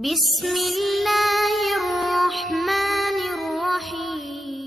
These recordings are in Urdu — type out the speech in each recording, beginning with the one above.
بسم اللہ الرحمن الرحیم۔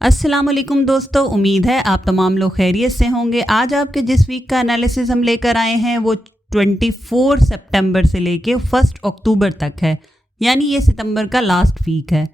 السلام علیکم دوستو، امید ہے آپ تمام لوگ خیریت سے ہوں گے۔ آج آپ کے جس ویک کا انالیسس ہم لے کر آئے ہیں وہ 24 سپٹمبر سے لے کے 1 اکتوبر تک ہے، یعنی یہ ستمبر کا لاسٹ ویک ہے۔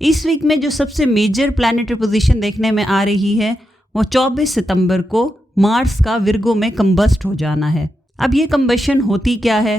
اس ویک میں جو سب سے میجر پلانیٹری پوزیشن دیکھنے میں آ رہی ہے وہ 24 ستمبر کو مارس کا ورگو میں کمبسٹ ہو جانا ہے۔ اب یہ کمبشن ہوتی کیا ہے؟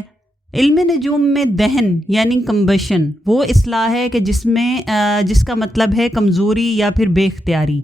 علم نجوم میں دہن یعنی کمبشن وہ اصطلاح ہے کہ جس کا مطلب ہے کمزوری یا پھر بے اختیاری۔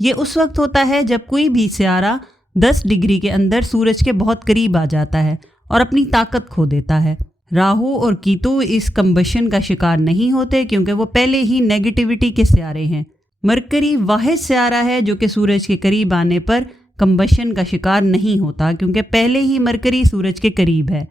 یہ اس وقت ہوتا ہے جب کوئی بھی سیارہ 10 ڈگری کے اندر سورج کے بہت قریب آ جاتا ہے اور اپنی طاقت کھو دیتا ہے۔ راہو اور کیتو اس کمبشن کا شکار نہیں ہوتے کیونکہ وہ پہلے ہی نیگیٹیوٹی کے سیارے ہیں۔ مرکری واحد سیارہ ہے جو کہ سورج کے قریب آنے پر کمبشن کا شکار نہیں ہوتا کیونکہ پہلے ہی مرکری سورج کے قریب ہے۔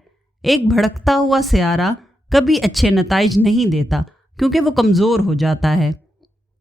ایک بھڑکتا ہوا سیارہ کبھی اچھے نتائج نہیں دیتا کیونکہ وہ کمزور ہو جاتا ہے،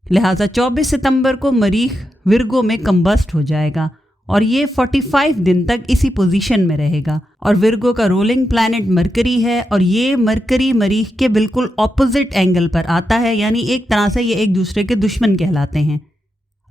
لہٰذا 24 ستمبر کو مریخ ورگو میں کمبسٹ ہو جائے گا اور یہ 45 دن تک اسی پوزیشن میں رہے گا۔ اور ورگو کا رولنگ پلانٹ مرکری ہے اور یہ مرکری مریخ کے بالکل اپوزٹ اینگل پر آتا ہے، یعنی ایک طرح سے یہ ایک دوسرے کے دشمن کہلاتے ہیں۔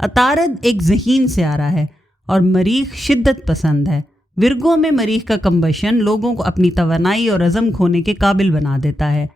عطارد ایک ذہین سیارہ ہے اور مریخ شدت پسند ہے۔ ورگو میں مریخ کا کمبشن لوگوں کو اپنی توانائی اور عزم کھونے کے قابل بنا دیتا ہے۔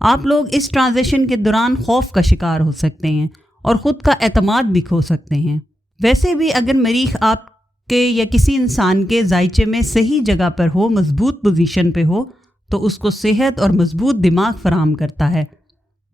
آپ لوگ اس ٹرانزیشن کے دوران خوف کا شکار ہو سکتے ہیں اور خود کا اعتماد بھی کھو سکتے ہیں۔ ویسے بھی اگر مریخ آپ کے یا کسی انسان کے ذائچے میں صحیح جگہ پر ہو، مضبوط پوزیشن پہ ہو، تو اس کو صحت اور مضبوط دماغ فراہم کرتا ہے،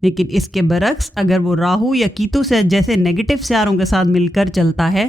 لیکن اس کے برعکس اگر وہ راہو یا کیتو سے جیسے نیگیٹو سیاروں کے ساتھ مل کر چلتا ہے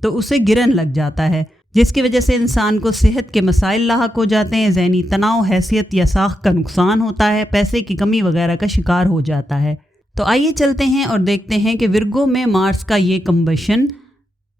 تو اسے گرن لگ جاتا ہے، جس کی وجہ سے انسان کو صحت کے مسائل لاحق ہو جاتے ہیں، ذہنی تناؤ، حیثیت یا ساخت کا نقصان ہوتا ہے، پیسے کی کمی وغیرہ کا شکار ہو جاتا ہے۔ تو آئیے چلتے ہیں اور دیکھتے ہیں کہ ورگو میں مارس کا یہ کمبشن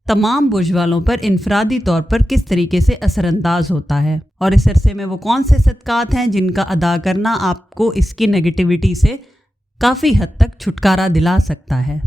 تمام برج والوں پر انفرادی طور پر کس طریقے سے اثر انداز ہوتا ہے، اور اس عرصے میں وہ کون سے صدقات ہیں جن کا ادا کرنا آپ کو اس کی نیگیٹیوٹی سے کافی حد تک چھٹکارا دلا سکتا ہے۔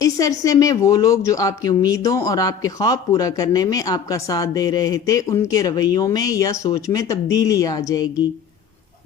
اس عرصے میں وہ لوگ جو آپ کی امیدوں اور آپ کے خواب پورا کرنے میں آپ کا ساتھ دے رہے تھے، ان کے رویوں میں یا سوچ میں تبدیلی آ جائے گی۔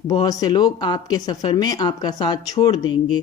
بہت سے لوگ آپ کے سفر میں آپ کا ساتھ چھوڑ دیں گے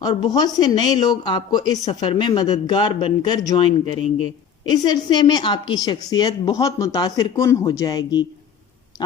اور بہت سے نئے لوگ آپ کو اس سفر میں مددگار بن کر جوائن کریں گے۔ اس عرصے میں آپ کی شخصیت بہت متاثر کن ہو جائے گی۔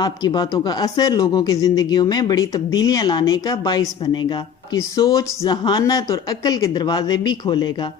آپ کی باتوں کا اثر لوگوں کی زندگیوں میں بڑی تبدیلیاں لانے کا باعث بنے گا۔ آپ کی سوچ، ذہانت اور عقل کے دروازے بھی کھولے گا،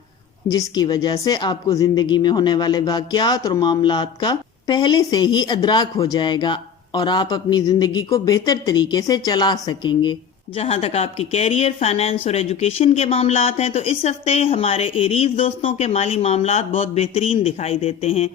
جس کی وجہ سے آپ کو زندگی میں ہونے والے واقعات اور معاملات کا پہلے سے ہی ادراک ہو جائے گا اور آپ اپنی زندگی کو بہتر طریقے سے چلا سکیں گے۔ جہاں تک آپ کی کیریئر، فائنانس اور ایجوکیشن کے معاملات ہیں تو اس ہفتے ہمارے ایریز دوستوں کے مالی معاملات بہت بہترین دکھائی دیتے ہیں۔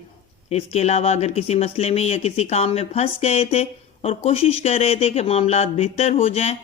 اس کے علاوہ اگر کسی مسئلے میں یا کسی کام میں پھنس گئے تھے اور کوشش کر رہے تھے کہ معاملات بہتر ہو جائیں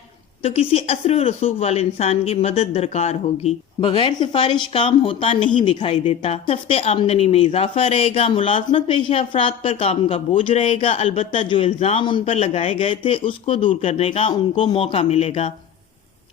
تو کسی اثر و رسوخ والے انسان کی مدد درکار ہوگی۔ بغیر سفارش کام ہوتا نہیں دکھائی دیتا۔ اس ہفتے آمدنی میں اضافہ رہے گا، ملازمت پیشہ افراد پر کام کا بوجھ رہے گا، البتہ جو الزام ان پر لگائے گئے تھے اس کو دور کرنے کا ان کو موقع ملے گا۔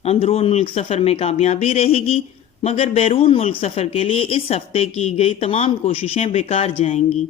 اندرون ملک سفر میں کامیابی رہے گی، مگر بیرون ملک سفر کے لیے اس ہفتے کی گئی تمام کوششیں بیکار جائیں گی۔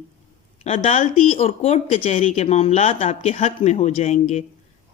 عدالتی اور کورٹ کچہری کے معاملات آپ کے حق میں ہو جائیں گے۔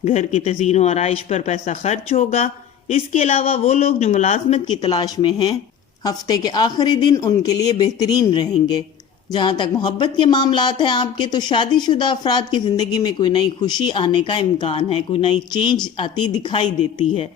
گھر کی تزئین و آرائش پر پیسہ خرچ ہوگا۔ اس کے علاوہ وہ لوگ جو ملازمت کی تلاش میں ہیں، ہفتے کے آخری دن ان کے لیے بہترین رہیں گے۔ جہاں تک محبت کے معاملات ہیں آپ کے، تو شادی شدہ افراد کی زندگی میں کوئی نئی خوشی آنے کا امکان ہے، کوئی نئی چینج آتی دکھائی دیتی ہے۔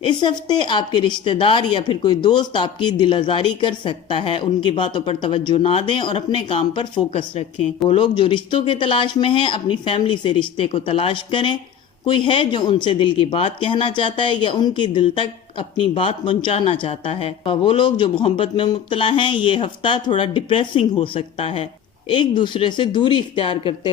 اس ہفتے آپ کے رشتہ دار یا پھر کوئی دوست آپ کی دل آزاری کر سکتا ہے، ان کی باتوں پر توجہ نہ دیں اور اپنے کام پر فوکس رکھیں۔ وہ لوگ جو رشتوں کے تلاش میں ہیں اپنی فیملی سے رشتے کو تلاش کریں۔ کوئی ہے جو ان سے دل کی بات کہنا چاہتا ہے یا ان کی دل تک اپنی بات پہنچانا چاہتا ہے۔ اور وہ لوگ جو محبت میں مبتلا ہیں، یہ ہفتہ تھوڑا ڈپریسنگ ہو سکتا ہے، ایک دوسرے سے دوری اختیار کرتے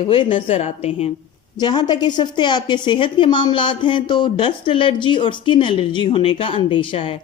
ہوئے نظر آتے ہیں۔ جہاں تک اس ہفتے آپ کے صحت کے معاملات ہیں تو ڈسٹ الرجی اور سکن الرجی ہونے کا اندیشہ ہے۔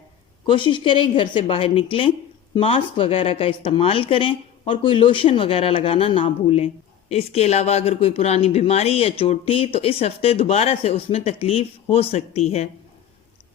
کوشش کریں گھر سے باہر نکلیں، ماسک وغیرہ کا استعمال کریں اور کوئی لوشن وغیرہ لگانا نہ بھولیں۔ اس کے علاوہ اگر کوئی پرانی بیماری یا چوٹ تھی تو اس ہفتے دوبارہ سے اس میں تکلیف ہو سکتی ہے۔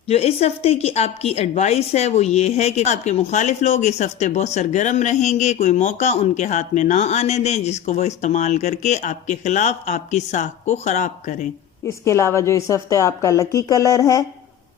جو اس ہفتے کی آپ کی ایڈوائس ہے وہ یہ ہے کہ آپ کے مخالف لوگ اس ہفتے بہت سرگرم رہیں گے، کوئی موقع ان کے ہاتھ میں نہ آنے دیں جس کو وہ استعمال کر کے آپ کے خلاف آپ کی ساکھ کو خراب کریں۔ اس کے علاوہ جو اس ہفتے آپ کا لکی کلر ہے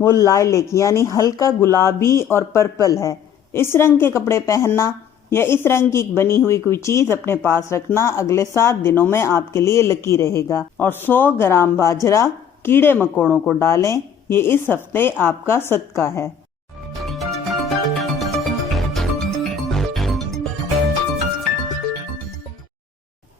وہ لائلک یعنی ہلکا گلابی اور پرپل ہے۔ اس رنگ کے کپڑے پہننا یا اس رنگ کی بنی ہوئی کوئی چیز اپنے پاس رکھنا اگلے 7 دنوں میں آپ کے لیے لکی رہے گا۔ اور 100 گرام باجرہ کیڑے مکوڑوں کو ڈالیں، یہ اس ہفتے آپ کا صدقہ ہے۔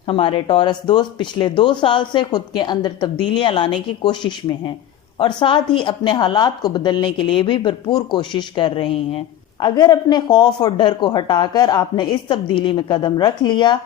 ہمارے ٹورس دوست پچھلے 2 سال سے خود کے اندر تبدیلیاں لانے کی کوشش میں ہیں اور ساتھ ہی اپنے حالات کو بدلنے کے لیے بھی بھرپور کوشش کر رہے ہیں۔ اگر اپنے خوف اور ڈر کو ہٹا کر آپ نے اس تبدیلی میں قدم رکھ لیا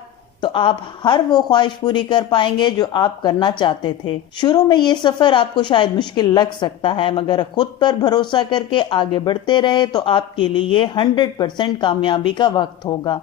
تو آپ ہر وہ خواہش پوری کر پائیں گے جو آپ کرنا چاہتے تھے۔ شروع میں یہ سفر آپ کو شاید مشکل لگ سکتا ہے، مگر خود پر بھروسہ کر کے آگے بڑھتے رہے تو آپ کے لیے 100% کامیابی کا وقت ہوگا،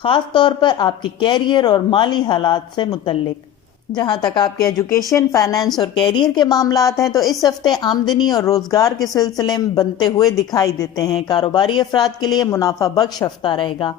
خاص طور پر آپ کی کیریئر اور مالی حالات سے متعلق۔ جہاں تک آپ کے ایجوکیشن، فائنانس اور کیریئر کے معاملات ہیں تو اس ہفتے آمدنی اور روزگار کے سلسلے میں بنتے ہوئے دکھائی دیتے ہیں۔ کاروباری افراد کے لیے منافع بخش ہفتہ رہے گا۔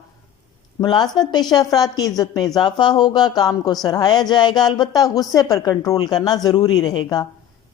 ملازمت پیشہ افراد کی عزت میں اضافہ ہوگا، کام کو سراہا جائے گا، البتہ غصے پر کنٹرول کرنا ضروری رہے گا۔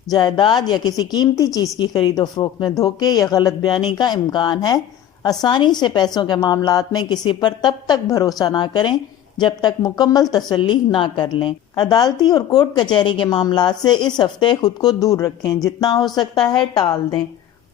جائیداد یا کسی قیمتی چیز کی خرید و فروخت میں دھوکے یا غلط بیانی کا امکان ہے۔ آسانی سے پیسوں کے معاملات میں کسی پر تب تک بھروسہ نہ کریں جب تک مکمل تسلی نہ کر لیں۔ عدالتی اور کورٹ کچہری کے معاملات سے اس ہفتے خود کو دور رکھیں، جتنا ہو سکتا ہے ٹال دیں۔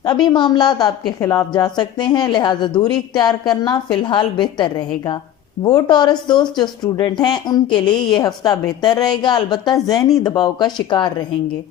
ابھی معاملات آپ کے خلاف جا سکتے ہیں، لہذا دوری اختیار کرنا فی الحال بہتر رہے گا۔ وہ ٹورس دوست جو اسٹوڈنٹ ہیں ان کے لیے یہ ہفتہ بہتر رہے گا، البتہ ذہنی دباؤ کا شکار رہیں گے۔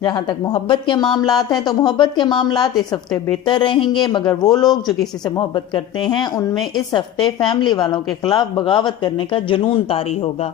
جہاں تک محبت کے معاملات ہیں تو محبت کے معاملات اس ہفتے بہتر رہیں گے، مگر وہ لوگ جو کسی سے محبت کرتے ہیں ان میں اس ہفتے فیملی والوں کے خلاف بغاوت کرنے کا جنون طاری ہوگا۔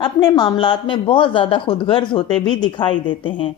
اپنے معاملات میں بہت زیادہ خود غرض ہوتے بھی دکھائی دیتے ہیں۔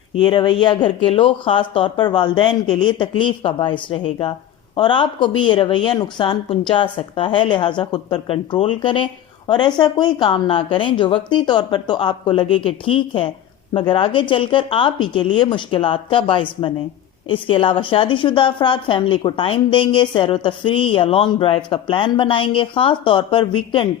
یہ رویہ گھر کے لوگ، خاص طور پر والدین کے لیے تکلیف کا باعث رہے گا اور آپ کو بھی یہ رویہ نقصان پہنچا سکتا ہے، لہٰذا خود پر کنٹرول کریں اور ایسا کوئی کام نہ کریں جو وقتی طور پر تو آپ کو لگے کہ ٹھیک ہے مگر آگے چل کر آپ ہی کے لیے مشکلات کا باعث بنے۔ اس کے علاوہ شادی شدہ افراد فیملی کو ٹائم دیں گے، سیر و تفریح یا لانگ ڈرائیو کا پلان بنائیں گے، خاص طور پر ویکنڈ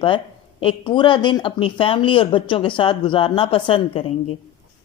پر ایک پورا دن اپنی فیملی اور بچوں کے ساتھ گزارنا پسند کریں گے۔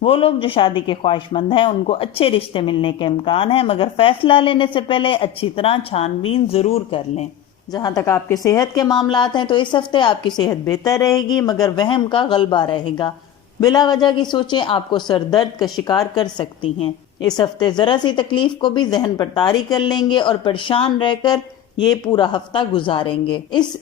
وہ لوگ جو شادی کے خواہش مند ہیں ان کو اچھے رشتے ملنے کے امکان ہیں، مگر فیصلہ لینے سے پہلے اچھی طرح چھان بین ضرور کر لیں۔ جہاں تک آپ کے صحت کے معاملات ہیں تو اس ہفتے آپ کی صحت بہتر رہے گی، مگر وہم کا غلبہ رہے گا۔ بلا وجہ کی سوچیں آپ کو سر درد کا شکار کر سکتی ہیں۔ اس ہفتے ذرا سی تکلیف کو بھی ذہن پر طاری کر لیں گے اور پریشان رہ کر یہ پورا ہفتہ گزاریں گے۔ اس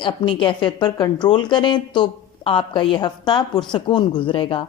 اپنی کیفیت پر کنٹرول کریں تو آپ کا یہ ہفتہ پرسکون گزرے گا۔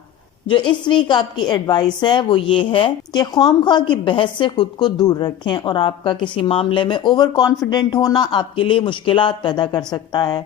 جو اس ویک آپ کی ایڈوائس ہے وہ یہ ہے کہ خواہ کی بحث سے خود کو دور رکھیں اور آپ کا کسی معاملے میں اوور کانفیڈنٹ ہونا آپ کے لیے مشکلات پیدا کر سکتا ہے۔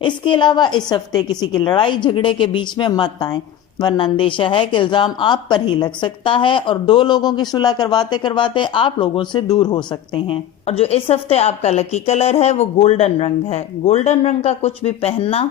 اس کے علاوہ اس ہفتے کسی کی لڑائی جھگڑے کے بیچ میں مت آئیں، ورنہ اندیشہ ہے کہ الزام آپ پر ہی لگ سکتا ہے اور 2 لوگوں کی صلح کرواتے کرواتے آپ لوگوں سے دور ہو سکتے ہیں۔ اور جو اس ہفتے آپ کا لکی کلر ہے وہ گولڈن رنگ ہے۔ گولڈن رنگ کا کچھ بھی پہننا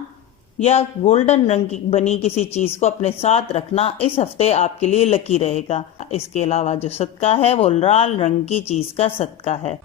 یا گولڈن رنگ کی بنی کسی چیز کو اپنے ساتھ رکھنا اس ہفتے آپ کے لیے لکی رہے گا۔ اس کے علاوہ جو صدقہ ہے وہ لال رنگ کی چیز کا صدقہ ہے۔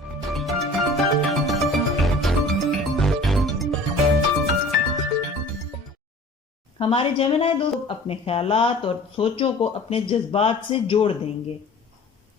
ہمارے جیمنائی دوست اپنے خیالات اور سوچوں کو اپنے جذبات سے جوڑ دیں گے،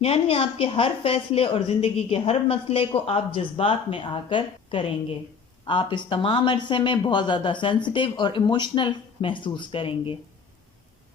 یعنی آپ کے ہر فیصلے اور زندگی کے ہر مسئلے کو آپ جذبات میں آ کر کریں گے۔ آپ اس تمام عرصے میں بہت زیادہ سینسٹیو اور ایموشنل محسوس کریں گے۔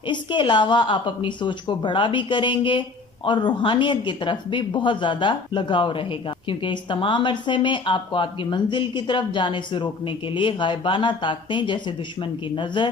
اس کے علاوہ آپ اپنی سوچ کو بڑا بھی کریں گے اور روحانیت کی طرف بھی بہت زیادہ لگاؤ رہے گا، کیونکہ اس تمام عرصے میں آپ کو آپ کی منزل کی طرف جانے سے روکنے کے لیے غائبانہ طاقتیں جیسے دشمن کی نظر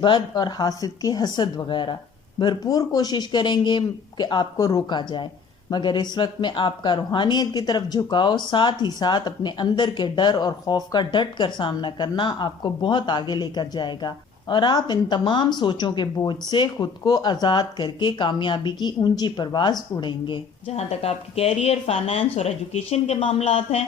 بد اور حاسد کی حسد وغیرہ بھرپور کوشش کریں گے کہ آپ کو روکا جائے، مگر اس وقت میں آپ کا روحانیت کی طرف جھکاؤ، ساتھ ہی ساتھ اپنے اندر کے ڈر اور خوف کا ڈٹ کر سامنا کرنا آپ کو بہت آگے لے کر جائے گا اور آپ ان تمام سوچوں کے بوجھ سے خود کو آزاد کر کے کامیابی کی اونچی پرواز اڑیں گے۔ جہاں تک آپ کے کیریئر، فائنانس اور ایجوکیشن کے معاملات ہیں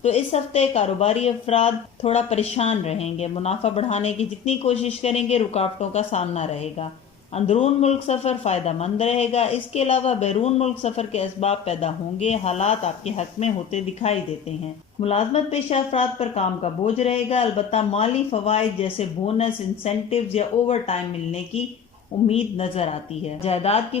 تو اس ہفتے کاروباری افراد تھوڑا پریشان رہیں گے، منافع بڑھانے کی جتنی کوشش کریں گے رکاوٹوں کا سامنا رہے گا۔ اندرون ملک سفر فائدہ مند رہے گا۔ اس کے علاوہ بیرون ملک سفر کے اسباب پیدا ہوں گے، حالات آپ کے حق میں ہوتے دکھائی دیتے ہیں۔ ملازمت پیشہ افراد پر کام کا بوجھ رہے گا، البتہ مالی فوائد جیسے بونس، انسینٹیوز یا اوور ٹائم ملنے کی امید نظر آتی ہے۔ جائیداد کی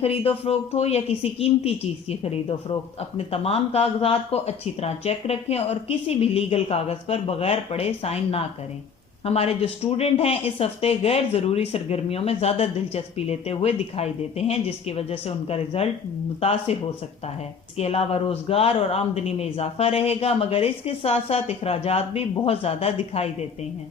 خرید و فروخت ہو یا کسی قیمتی چیز کی خرید و فروخت، اپنے تمام کاغذات کو اچھی طرح چیک رکھیں اور کسی بھی لیگل کاغذ پر بغیر پڑھے سائن نہ کریں۔ ہمارے جو اسٹوڈنٹ ہیں اس ہفتے غیر ضروری سرگرمیوں میں زیادہ دلچسپی لیتے ہوئے دکھائی دیتے ہیں، جس کی وجہ سے ان کا رزلٹ متاثر ہو سکتا ہے۔ اس کے علاوہ روزگار اور آمدنی میں اضافہ رہے گا، مگر اس کے ساتھ ساتھ اخراجات بھی بہت زیادہ دکھائی دیتے ہیں۔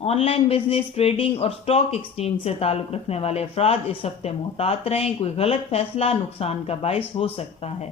آن لائن بزنس، ٹریڈنگ اور سٹاک ایکسچینج سے تعلق رکھنے والے افراد اس ہفتے محتاط رہیں، کوئی غلط فیصلہ نقصان کا باعث ہو سکتا ہے۔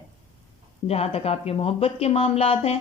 جہاں تک آپ کے محبت کے معاملات ہیں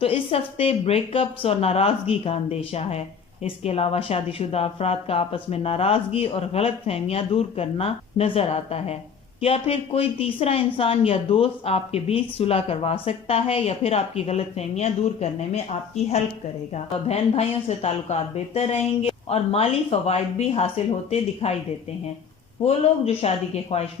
تو اس ہفتے بریک اپس اور ناراضگی کا اندیشہ ہے۔ اس کے علاوہ شادی شدہ افراد کا آپس میں ناراضگی اور غلط فہمیاں دور کرنا نظر آتا ہے، یا پھر کوئی تیسرا انسان یا دوست آپ کے بیچ صلح کروا سکتا ہے یا پھر آپ کی غلط فہمیاں دور کرنے میں آپ کی ہیلپ کرے گا۔ بہن بھائیوں سے تعلقات بہتر رہیں گے اور مالی فوائد بھی حاصل ہوتے دکھائی دیتے ہیں۔ وہ لوگ جو شادی کے خواہش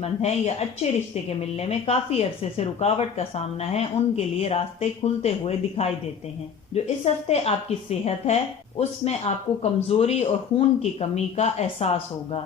مند ہیں یا اچھے رشتے کے ملنے میں کافی عرصے سے رکاوٹ کا سامنا ہے، ان کے لیے راستے کھلتے ہوئے دکھائی دیتے ہیں۔ جو اس ہفتے آپ کی صحت ہے اس میں آپ کو کمزوری اور خون کی کمی کا احساس ہوگا۔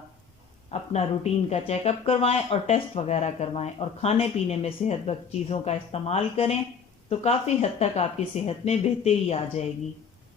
اپنا روٹین کا چیک اپ کروائیں اور ٹیسٹ وغیرہ کروائیں، اور کھانے پینے میں صحت بخش چیزوں کا استعمال کریں تو کافی حد تک آپ کی صحت میں بہتری آ جائے گی۔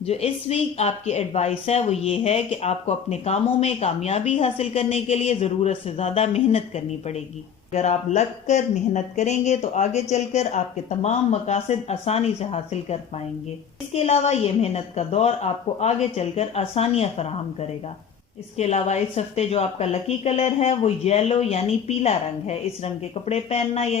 جو اس ویک آپ کی ایڈوائس ہے وہ یہ ہے کہ آپ کو اپنے کاموں میں کامیابی حاصل کرنے کے لیے ضرورت سے زیادہ محنت کرنی پڑے گی۔ اگر آپ لگ کر محنت کریں گے تو آگے چل کر آپ کے تمام مقاصد آسانی سے حاصل کر پائیں گے۔ اس کے علاوہ یہ محنت کا دور آپ کو آگے چل کر آسانیاں فراہم کرے گا۔ اس کے علاوہ اس ہفتے جو آپ کا لکی کلر ہے وہ یلو یعنی پیلا رنگ ہے۔ اس رنگ کے کپڑے پہننا یا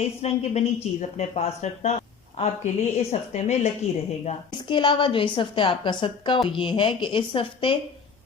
اس رنگ کی بنی چیز اپنے پاس رکھنا آپ کے لیے اس ہفتے میں لکی رہے گا۔ اس کے علاوہ جو اس ہفتے آپ کا صدقہ یہ ہے کہ اس ہفتے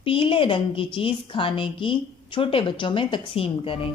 پیلے رنگ کی چیز کھانے کی چھوٹے بچوں میں تقسیم کریں۔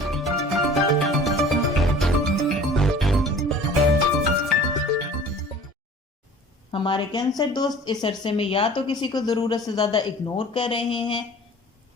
ہمارے کینسر دوست اس عرصے میں یا تو کسی کو ضرورت سے زیادہ اگنور کر رہے ہیں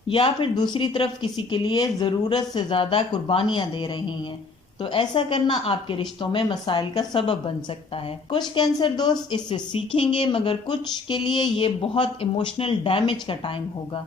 یا پھر دوسری طرف کسی کے لیے ضرورت سے زیادہ قربانیاں دے رہے ہیں، تو ایسا کرنا آپ کے رشتوں میں مسائل کا سبب بن سکتا ہے۔ کچھ کینسر دوست اس سے سیکھیں گے، مگر کچھ کے لیے یہ بہت ایموشنل ڈیمیج کا ٹائم ہوگا،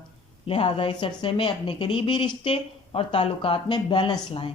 لہذا اس عرصے میں اپنے قریبی رشتے اور تعلقات میں بیلنس لائیں،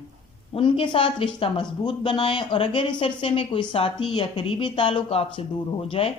ان کے ساتھ رشتہ مضبوط بنائیں، اور اگر اس عرصے میں کوئی ساتھی یا قریبی تعلق آپ سے دور ہو جائے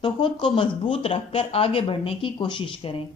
تو خود کو مضبوط رکھ کر آگے بڑھنے کی کوشش کریں۔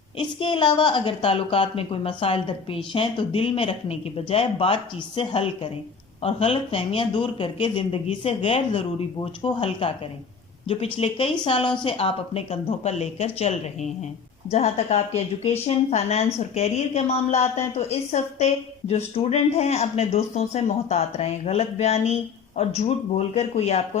اس کے علاوہ اگر تعلقات میں کوئی مسائل درپیش ہیں تو دل میں رکھنے کی بجائے بات چیت سے حل کریں اور غلط فہمیاں دور کر کے زندگی سے غیر ضروری بوجھ کو ہلکا کریں جو پچھلے کئی سالوں سے آپ اپنے کندھوں پر لے کر چل رہے ہیں۔ جہاں تک آپ کے ایجوکیشن، فائنانس اور کیریئر کے معاملات ہیں تو اس ہفتے جو اسٹوڈنٹ ہیں اپنے دوستوں سے محتاط رہیں، غلط بیانی اور جھوٹ بول کر کوئی آپ کو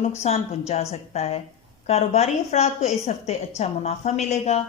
نقصان پہنچا سکتا ہے۔ کاروباری افراد کو اس ہفتے اچھا منافع ملے گا،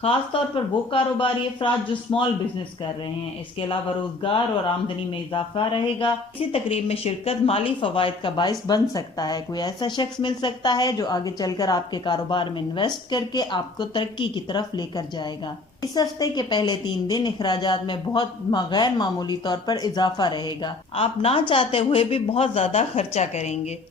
خاص طور پر وہ کاروباری افراد جو اسمال بزنس کر رہے ہیں۔ اس کے علاوہ روزگار اور آمدنی میں اضافہ رہے گا۔ کسی تقریب میں شرکت مالی فوائد کا باعث بن سکتا ہے، کوئی ایسا شخص مل سکتا ہے جو آگے چل کر آپ کے کاروبار میں انویسٹ کر کے آپ کو ترقی کی طرف لے کر جائے گا۔ اس ہفتے کے پہلے 3 دن اخراجات میں بہت غیر معمولی طور پر اضافہ رہے گا، آپ نہ چاہتے ہوئے بھی بہت زیادہ خرچہ کریں گے،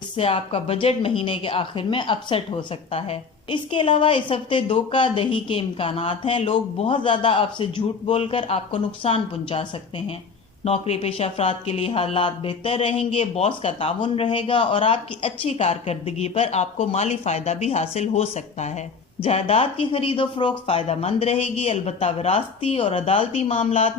اس سے آپ کا بجٹ مہینے کے آخر میں اپسیٹ ہو سکتا ہے۔ اس کے علاوہ اس ہفتے دھوکہ دہی کے امکانات ہیں، لوگ بہت زیادہ آپ سے جھوٹ بول کر آپ کو نقصان پہنچا سکتے ہیں۔ نوکری پیشہ افراد کے لیے حالات بہتر رہیں گے، باس کا تعاون رہے گا اور آپ کی اچھی کارکردگی پر آپ کو مالی فائدہ بھی حاصل ہو سکتا ہے۔ جائیداد کی خرید و فروخت فائدہ مند رہے گی، البتہ وراثتی اور عدالتی معاملات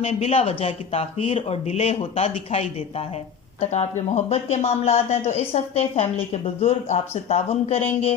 میں بلا وجہ کی تاخیر اور ڈیلے ہوتا دکھائی دیتا ہے۔ تک آپ کے محبت کے معاملات ہیں تو اس ہفتے فیملی کے بزرگ آپ سے تعاون کریں گے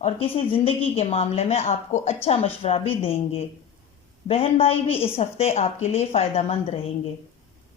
اور کسی زندگی کے معاملے میں آپ کو اچھا مشورہ بھی دیں گے۔ بہن بھائی بھی اس ہفتے آپ کے لیے فائدہ مند رہیں گے۔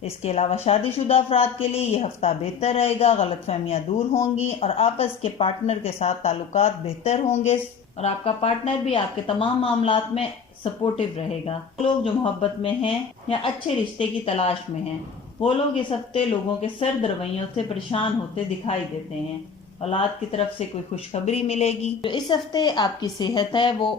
اس کے علاوہ شادی شدہ افراد کے لیے یہ ہفتہ بہتر رہے گا، غلط فہمیاں دور ہوں گی اور آپس کے پارٹنر کے ساتھ تعلقات بہتر ہوں گے اور آپ کا پارٹنر بھی آپ کے تمام معاملات میں سپورٹیو رہے گا۔ لوگ جو محبت میں ہیں یا اچھے رشتے کی تلاش میں ہیں وہ لوگ اس ہفتے لوگوں کے سرد رویوں سے پریشان ہوتے دکھائی دیتے ہیں۔ اولاد کی طرف سے کوئی خوشخبری ملے گی۔ جو اس ہفتے آپ کی صحت ہے وہ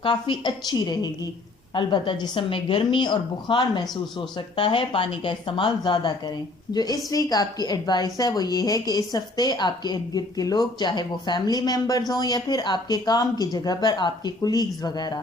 کافی اچھی رہے گی، البتہ جسم میں گرمی اور بخار محسوس ہو سکتا ہے، پانی کا استعمال زیادہ کریں۔ جو اس ویک آپ کی ایڈوائس ہے وہ یہ ہے کہ اس ہفتے آپ کے ارد گرد کے لوگ، چاہے وہ فیملی ممبرز ہوں یا پھر آپ کے کام کی جگہ پر آپ کے کولیگز وغیرہ،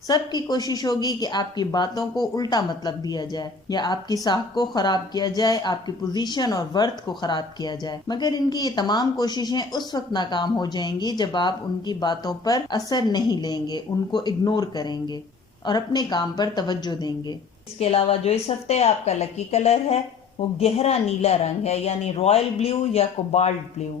سب کی کوشش ہوگی کہ آپ کی باتوں کو الٹا مطلب دیا جائے یا آپ کی ساکھ کو خراب کیا جائے، آپ کی پوزیشن اور ورتھ کو خراب کیا جائے، مگر ان کی یہ تمام کوششیں اس وقت ناکام ہو جائیں گی جب آپ ان کی باتوں پر اثر نہیں لیں گے، ان کو اگنور کریں گے اور اپنے کام پر توجہ دیں گے۔ اس کے علاوہ جو اس ہفتے آپ کا لکی کلر ہے وہ گہرا نیلا رنگ ہے، یعنی رائل بلیو یا کوبالٹ بلیو۔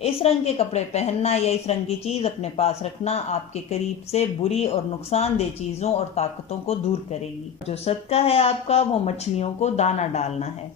اس رنگ کے کپڑے پہننا یا اس رنگ کی چیز اپنے پاس رکھنا آپ کے قریب سے بری اور نقصان دہ چیزوں اور طاقتوں کو دور کرے گی۔ جو صدقہ ہے آپ کا وہ مچھلیوں کو دانہ ڈالنا ہے۔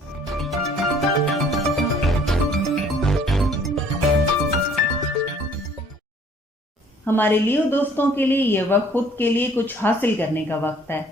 ہمارے لیو دوستوں کے لیے یہ وقت خود کے لیے کچھ حاصل کرنے کا وقت ہے،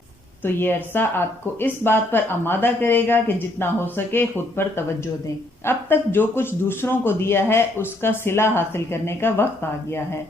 تو یہ عرصہ آپ کو اس بات پر آمادہ کرے گا کہ جتنا ہو سکے خود پر توجہ دیں۔ اب تک جو کچھ دوسروں کو دیا ہے اس کا صلہ حاصل کرنے کا وقت آ گیا ہے۔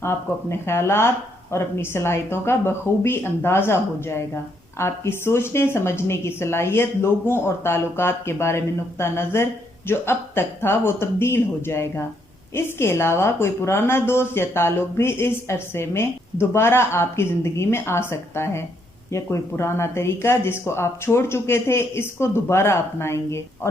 آپ کو اپنے خیالات اور اپنی صلاحیتوں کا بخوبی اندازہ ہو جائے گا۔ آپ کی سوچنے سمجھنے کی صلاحیت، لوگوں اور تعلقات کے بارے میں نقطہ نظر جو اب تک تھا وہ تبدیل ہو جائے گا۔ اس کے علاوہ کوئی پرانا دوست یا تعلق بھی اس عرصے میں دوبارہ آپ کی زندگی میں آ سکتا ہے، یا کوئی پرانا طریقہ جس کو آپ چھوڑ چکے تھے اس کو دوبارہ اپنائیں گے اور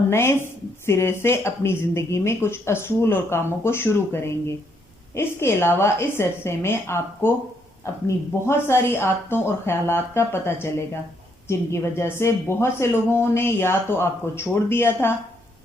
نئے سرے سے اپنی زندگی میں کچھ اصول اور کاموں کو شروع کریں گے۔ اس کے علاوہ اس عرصے میں آپ کو اپنی بہت ساری عادتوں اور خیالات کا پتہ چلے گا جن کی وجہ سے بہت سے لوگوں نے یا تو آپ کو چھوڑ دیا تھا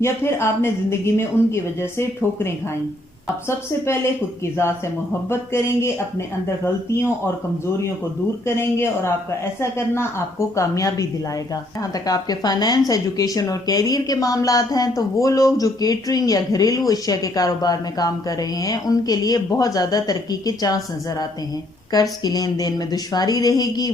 یا پھر آپ نے زندگی میں ان کی وجہ سے ٹھوکریں کھائیں۔ آپ سب سے پہلے خود کی ذات سے محبت کریں گے، اپنے اندر غلطیوں اور کمزوریوں کو دور کریں گے اور آپ کا ایسا کرنا آپ کو کامیابی دلائے گا۔ جہاں تک آپ کے فائنانس، ایجوکیشن اور کیریئر کے معاملات ہیں تو وہ لوگ جو کیٹرنگ یا گھریلو اشیاء کے کاروبار میں کام کر رہے ہیں ان کے لیے بہت زیادہ ترقی کے چانس نظر آتے ہیں۔ قرض کی لین دین میں دشواری رہے گی۔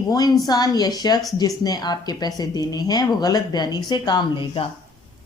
وہ انسان یا شخص جس نے آپ کے پیسے دینے ہیں وہ غلط بیانی سے کام لے گا۔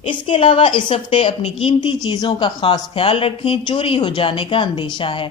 اس کے علاوہ اس ہفتے اپنی قیمتی چیزوں کا خاص خیال رکھیں، چوری ہو جانے کا اندیشہ ہے۔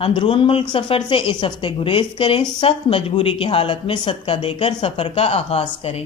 اندرون ملک سفر سے اس ہفتے گریز کریں، سخت مجبوری کی حالت میں صدقہ دے کر سفر کا آغاز کریں۔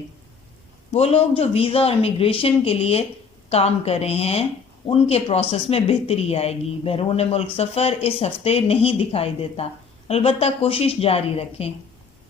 وہ لوگ جو ویزا اور امیگریشن کے لیے کام کر رہے ہیں ان کے پروسیس میں بہتری آئے گی۔ بیرون ملک سفر اس ہفتے نہیں دکھائی دیتا، البتہ کوشش جاری رکھیں۔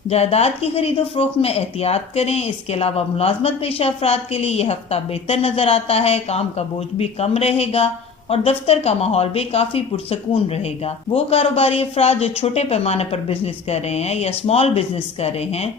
جائیداد کی خرید و فروخت میں احتیاط کریں۔ اس کے علاوہ ملازمت پیشہ افراد کے لیے یہ ہفتہ بہتر نظر آتا ہے، کام کا بوجھ بھی کم رہے گا اور دفتر کا ماحول بھی کافی پرسکون رہے گا۔ وہ کاروباری افراد جو چھوٹے پیمانے پر بزنس کر رہے ہیں یا اسمال بزنس کر رہے ہیں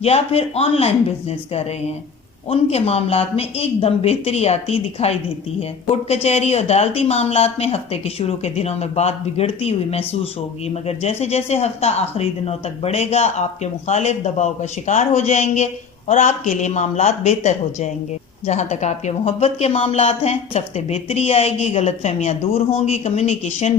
یا پھر آن لائن بزنس کر رہے ہیں ان کے معاملات میں ایک دم بہتری آتی دکھائی دیتی ہے۔ کورٹ کچہری اور عدالتی معاملات میں ہفتے کے شروع کے دنوں میں بات بگڑتی ہوئی محسوس ہوگی، مگر جیسے جیسے ہفتہ آخری دنوں تک بڑھے گا آپ کے مخالف دباؤ کا شکار ہو جائیں گے اور آپ کے لیے معاملات بہتر ہو جائیں گے۔ جہاں تک آپ کے محبت کے معاملات ہیں اس ہفتے بہتری آئے گی، غلط فہمیاں دور ہوں گی، کمیونیکیشن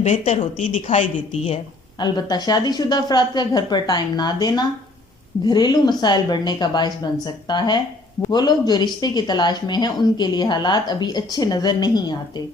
بہتر ہوتی دکھائی دیتی ہے۔ البتہ شادی شدہ افراد کا گھر پر ٹائم نہ دینا گھریلو مسائل بڑھنے کا باعث بن سکتا ہے۔ وہ لوگ جو رشتے کی تلاش میں ہیں ان کے لیے حالات ابھی اچھے نظر نہیں آتے۔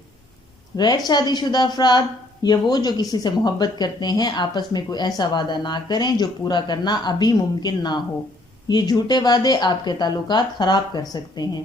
غیر شادی شدہ افراد یا وہ جو کسی سے محبت کرتے ہیں آپس میں کوئی ایسا وعدہ نہ کریں جو پورا کرنا ابھی ممکن نہ ہو۔ یہ جھوٹے وعدے آپ کے تعلقات خراب کر سکتے ہیں۔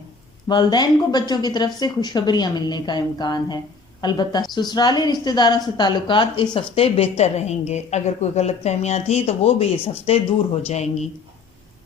والدین کو بچوں کی طرف سے خوشخبریاں ملنے کا امکان ہے۔ البتہ سسرالی رشتہ داروں سے تعلقات اس ہفتے بہتر رہیں گے۔ اگر کوئی غلط فہمیاں تھی تو وہ بھی اس ہفتے دور ہو جائیں گی۔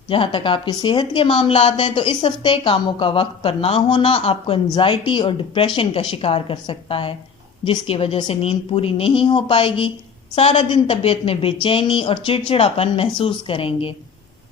جہاں تک آپ کی صحت کے معاملات ہیں تو اس ہفتے کاموں کا وقت پر نہ ہونا آپ کو انزائٹی اور ڈپریشن کا شکار کر سکتا ہے، جس کی وجہ سے نیند پوری نہیں ہو پائے گی۔ سارا دن طبیعت میں بے چینی اور چڑچڑاپن محسوس کریں گے۔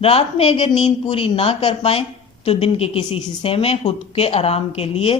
رات میں اگر نیند پوری نہ کر پائیں تو دن کے کسی حصے میں خود کے آرام کے لیے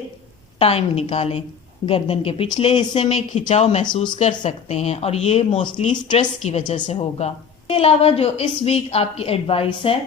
ٹائم نکالیں۔ گردن کے پچھلے حصے میں کھچاؤ محسوس کر سکتے ہیں اور یہ موسٹلی سٹریس کی وجہ سے ہوگا۔ اس کے علاوہ جو اس ویک آپ کی ایڈوائس ہے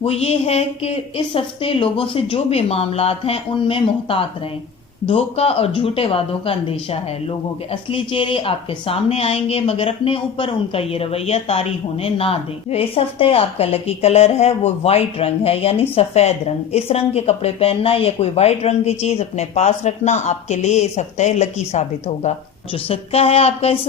وہ یہ ہے کہ اس ہفتے لوگوں سے جو بھی معاملات ہیں ان میں محتاط رہیں۔ دھوکہ اور جھوٹے وعدوں کا اندیشہ ہے۔ لوگوں کے اصلی چہرے آپ کے سامنے آئیں گے مگر اپنے اوپر ان کا یہ رویہ طاری ہونے نہ دیں۔ جو اس ہفتے آپ کا لکی کلر ہے وہ وائٹ رنگ ہے، یعنی سفید رنگ۔ اس رنگ کے کپڑے پہننا یا کوئی وائٹ رنگ کی چیز اپنے پاس رکھنا آپ کے لیے اس ہفتے لکی ثابت ہوگا۔ جو صدقہ ہے آپ کا اس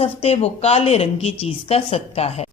ہفتے وہ کالے رنگ کی چیز کا صدقہ ہے۔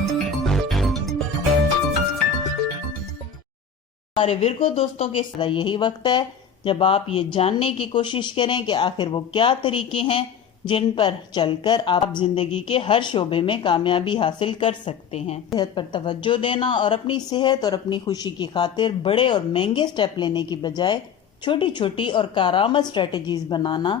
ہمارے ورگو دوستوں کے ساتھ یہی وقت ہے جب آپ یہ جاننے کی کوشش کریں کہ آخر وہ کیا طریقے ہیں جن پر چل کر آپ زندگی کے ہر شعبے میں کامیابی حاصل کر سکتے ہیں۔ صحت پر توجہ دینا اور اپنی صحت اور اپنی خوشی کی خاطر بڑے اور مہنگے سٹیپ لینے کی بجائے چھوٹی چھوٹی اور کارآمد سٹریٹجیز بنانا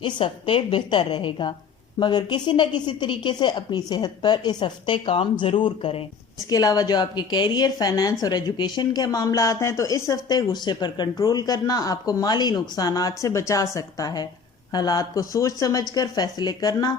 اس ہفتے بہتر رہے گا، مگر کسی نہ کسی طریقے سے اپنی صحت پر اس ہفتے کام ضرور کریں۔ اس کے علاوہ جو آپ کے کیریئر، فائنانس اور ایجوکیشن کے معاملات ہیں تو اس ہفتے غصے پر کنٹرول کرنا آپ کو مالی نقصانات سے بچا سکتا ہے۔ حالات کو سوچ سمجھ کر فیصلے کرنا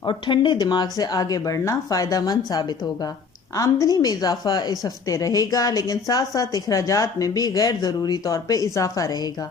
اور ٹھنڈے دماغ سے آگے بڑھنا فائدہ مند ثابت ہوگا۔ آمدنی میں اضافہ اس ہفتے رہے گا، لیکن ساتھ ساتھ اخراجات میں بھی غیر ضروری طور پہ اضافہ رہے گا۔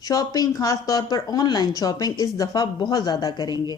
شاپنگ، خاص طور پر آن لائن شاپنگ اس دفعہ بہت زیادہ کریں گے۔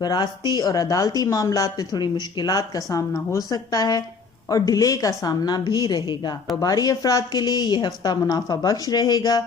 وراثتی اور عدالتی معاملات میں تھوڑی مشکلات کا سامنا ہو سکتا ہے اور ڈیلے کا سامنا بھی رہے گا۔ کاروباری افراد کے لیے یہ ہفتہ منافع بخش رہے گا،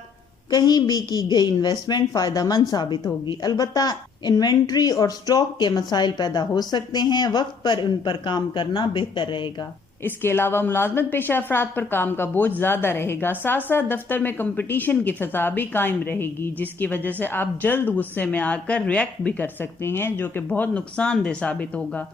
کہیں بھی کی گئی انویسٹمنٹ فائدہ مند ثابت ہوگی۔ البتہ انوینٹری اور سٹاک کے مسائل پیدا ہو سکتے ہیں، وقت پر ان پر کام کرنا بہتر رہے گا۔ اس کے علاوہ ملازمت پیشہ افراد پر کام کا بوجھ زیادہ رہے گا، ساتھ ساتھ دفتر میں کمپٹیشن کی فضا بھی قائم رہے گی، جس کی وجہ سے آپ جلد غصے میں آ کر ریئیکٹ بھی کر سکتے ہیں، جو کہ بہت نقصان دہ ثابت ہوگا۔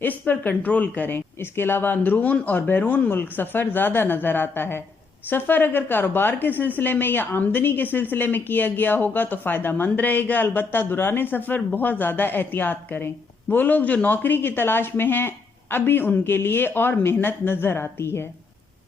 اس پر کنٹرول کریں۔ اس کے علاوہ اندرون اور بیرون ملک سفر زیادہ نظر آتا ہے۔ سفر اگر کاروبار کے سلسلے میں یا آمدنی کے سلسلے میں کیا گیا ہوگا تو فائدہ مند رہے گا، البتہ دوران سفر بہت زیادہ احتیاط کریں۔ وہ لوگ جو نوکری کی تلاش میں ہیں ابھی ان کے لیے اور محنت نظر آتی ہے۔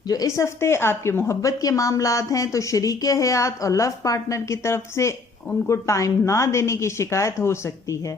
جو اس ہفتے آپ کے محبت کے معاملات ہیں تو شریک حیات اور لو پارٹنر کی طرف سے ان کو ٹائم نہ دینے کی شکایت ہو سکتی ہے۔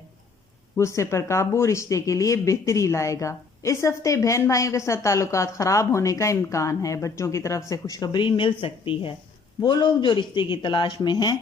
غصے پر قابو رشتے کے لیے بہتری لائے گا۔ اس ہفتے بہن بھائیوں کے ساتھ تعلقات خراب ہونے کا امکان ہے، بچوں کی طرف سے خوشخبری مل سکتی ہے۔ وہ لوگ جو رشتے کی تلاش میں ہیں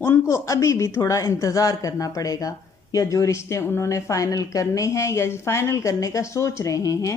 ان کو ابھی بھی تھوڑا انتظار کرنا پڑے گا، یا جو رشتے انہوں نے فائنل کرنے ہیں یا فائنل کرنے کا سوچ رہے ہیں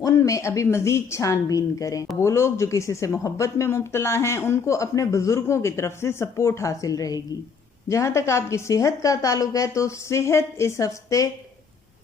ان میں ابھی مزید چھان بین کریں۔ وہ لوگ جو کسی سے محبت میں مبتلا ہیں ان کو اپنے بزرگوں کی طرف سے سپورٹ حاصل رہے گی۔ جہاں تک آپ کی صحت کا تعلق ہے تو صحت اس ہفتے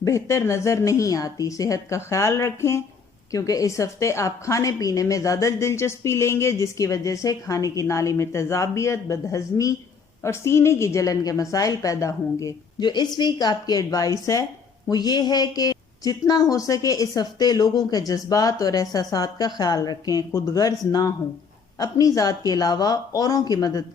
بہتر نظر نہیں آتی۔ صحت کا خیال رکھیں کیونکہ اس ہفتے آپ کھانے پینے میں زیادہ دلچسپی لیں گے، جس کی وجہ سے کھانے کی نالی میں تیزابیت، بدہضمی اور سینے کی جلن کے مسائل پیدا ہوں گے۔ جو اس ویک آپ کی ایڈوائس ہے وہ یہ ہے کہ جتنا ہو سکے اس ہفتے لوگوں کے جذبات اور احساسات کا خیال رکھیں، خود غرض نہ ہوں۔ اپنی ذات کے علاوہ اوروں کی مدد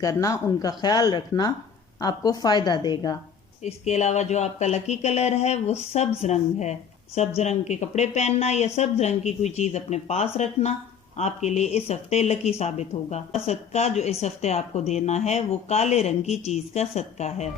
کرنا، ان کا خیال رکھنا آپ کو فائدہ دے گا۔ اس کے علاوہ جو آپ کا لکی کلر ہے وہ سبز رنگ ہے۔ سبز رنگ کے کپڑے پہننا یا سبز رنگ کی کوئی چیز اپنے پاس رکھنا آپ کے لیے اس ہفتے لکی ثابت ہوگا۔ صدقہ جو اس ہفتے آپ کو دینا ہے وہ کالے رنگ کی چیز کا صدقہ ہے۔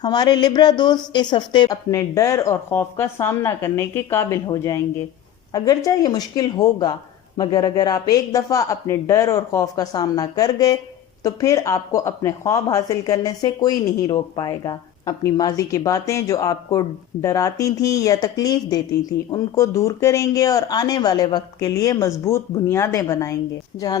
ہمارے لبرا دوست اس ہفتے اپنے ڈر اور خوف کا سامنا کرنے کے قابل ہو جائیں گے۔ اگرچہ یہ مشکل ہوگا، مگر اگر آپ ایک دفعہ اپنے ڈر اور خوف کا سامنا کر گئے تو پھر آپ کو اپنے خواب حاصل کرنے سے کوئی نہیں روک پائے گا۔ اپنی ماضی کی باتیں جو آپ کو ڈراتی تھیں یا تکلیف دیتی تھیں ان کو دور کریں گے اور آنے والے وقت کے لیے مضبوط بنیادیں بنائیں گے۔ جہاں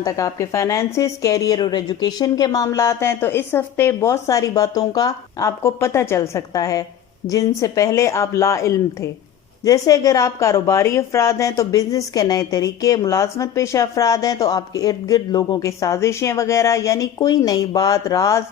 تک آپ کے فائنانسز، کیریئر اور ایجوکیشن کے معاملات ہیں تو اس ہفتے بہت ساری باتوں کا آپ کو پتہ چل سکتا ہے جن سے پہلے آپ لا علم تھے۔ جیسے اگر آپ کاروباری افراد ہیں تو بزنس کے نئے طریقے، ملازمت پیشہ افراد ہیں تو آپ کے ارد گرد لوگوں کی سازشیں وغیرہ، یعنی کوئی نئی بات، راز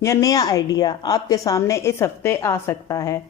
یا نیا آئیڈیا آپ کے سامنے اس ہفتے آ سکتا ہے۔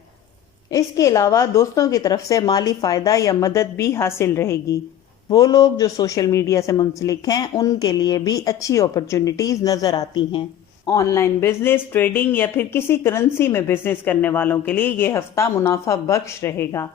اس کے علاوہ دوستوں کی طرف سے مالی فائدہ یا مدد بھی حاصل رہے گی۔ وہ لوگ جو سوشل میڈیا سے منسلک ہیں ان کے لیے بھی اچھی اپرچونٹیز نظر آتی ہیں۔ آن لائن بزنس، ٹریڈنگ یا پھر کسی کرنسی میں بزنس کرنے والوں کے لیے یہ ہفتہ منافع بخش رہے گا۔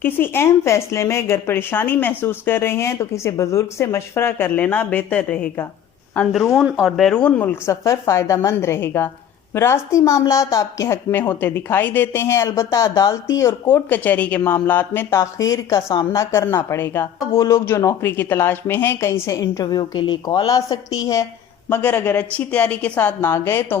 کسی اہم فیصلے میں اگر پریشانی محسوس کر رہے ہیں تو کسی بزرگ سے مشورہ کر لینا بہتر رہے گا۔ اندرون اور بیرون ملک سفر فائدہ مند رہے گا۔ وراثتی معاملات آپ کے حق میں ہوتے دکھائی دیتے ہیں، البتہ عدالتی اور کورٹ کچہری کے معاملات میں تاخیر کا سامنا کرنا پڑے گا۔ وہ لوگ جو نوکری کی تلاش میں ہیں کہیں سے انٹرویو کے لیے کال آ سکتی ہے، مگر اگر اچھی تیاری کے ساتھ نہ گئے تو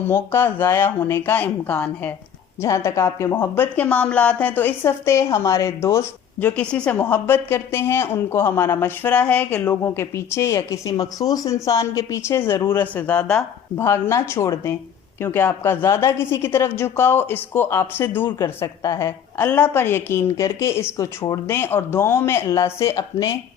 موقع ضائع ہونے کا امکان ہے۔ جہاں تک آپ کے محبت کے معاملات ہیں تو اس ہفتے ہمارے دوست جو کسی سے محبت کرتے ہیں ان کو ہمارا مشورہ ہے کہ لوگوں کے پیچھے یا کسی مخصوص انسان کے پیچھے ضرورت سے زیادہ بھاگنا چھوڑ دیں۔ کیونکہ آپ کا زیادہ کسی کی طرف جھکاؤ اس کو آپ سے دور کر سکتا ہے۔ اللہ پر یقین کر کے اس کو چھوڑ دیں اور دعاؤں میں اللہ سے اپنے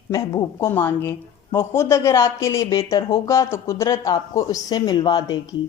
محبوب کو مانگیں۔ وہ خود اگر آپ کے لیے بہتر ہوگا تو قدرت آپ کو اس سے ملوا دے گی۔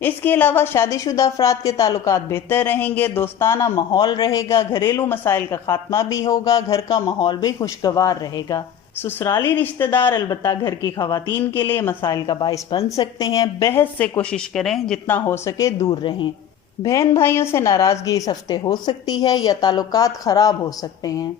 اس کے علاوہ شادی شدہ افراد کے تعلقات بہتر رہیں گے، دوستانہ ماحول رہے گا، گھریلو مسائل کا خاتمہ بھی ہوگا، گھر کا ماحول بھی خوشگوار رہے گا۔ سسرالی رشتہ دار البتہ گھر کی خواتین کے لیے مسائل کا باعث بن سکتے ہیں، بحث سے کوشش کریں جتنا ہو سکے دور رہیں۔ بہن بھائیوں سے ناراضگی اس ہفتے ہو سکتی ہے یا تعلقات خراب ہو سکتے ہیں۔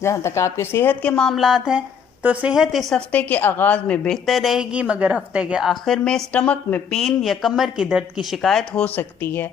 جہاں تک آپ کے صحت کے معاملات ہیں تو صحت اس ہفتے کے آغاز میں بہتر رہے گی، مگر ہفتے کے آخر میں اسٹمک میں پین یا کمر کی درد کی شکایت ہو سکتی ہے۔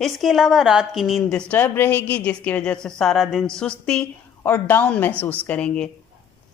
اس کے علاوہ رات کی نیند ڈسٹرب رہے گی، جس کی وجہ سے سارا دن سستی اور ڈاؤن محسوس کریں گے۔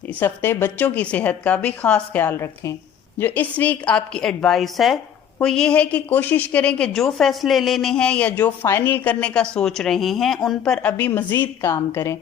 اس ہفتے بچوں کی صحت کا بھی خاص خیال رکھیں۔ جو اس ویک آپ کی ایڈوائس ہے وہ یہ ہے کہ کوشش کریں کہ جو فیصلے لینے ہیں یا جو فائنل کرنے کا سوچ رہے ہیں ان پر ابھی مزید کام کریں،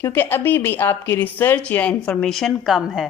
کیونکہ ابھی بھی آپ کی ریسرچ یا انفارمیشن کم ہے۔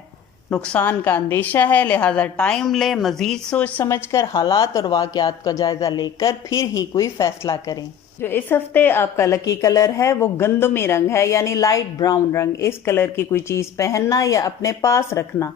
نقصان کا اندیشہ ہے، لہٰذا ٹائم لیں، مزید سوچ سمجھ کر حالات اور واقعات کا جائزہ لے کر پھر ہی کوئی فیصلہ کریں۔ جو اس ہفتے آپ کا لکی کلر ہے وہ گندمی رنگ ہے، یعنی لائٹ براؤن رنگ۔ اس کلر کی کوئی چیز پہننا یا اپنے پاس رکھنا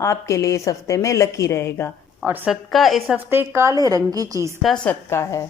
آپ کے لیے اس ہفتے میں لکی رہے گا، اور صدقہ اس ہفتے کالے رنگ کی چیز کا صدقہ ہے۔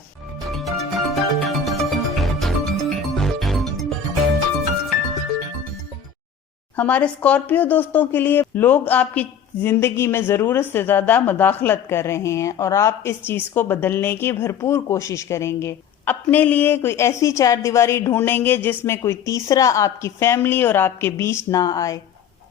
ہمارے اسکارپیو دوستوں کے لیے لوگ آپ کی زندگی میں ضرورت سے زیادہ مداخلت کر رہے ہیں اور آپ اس چیز کو بدلنے کی بھرپور کوشش کریں گے۔ اپنے لیے کوئی ایسی چار دیواری ڈھونڈیں گے جس میں کوئی تیسرا آپ کی فیملی اور آپ کے بیچ نہ آئے۔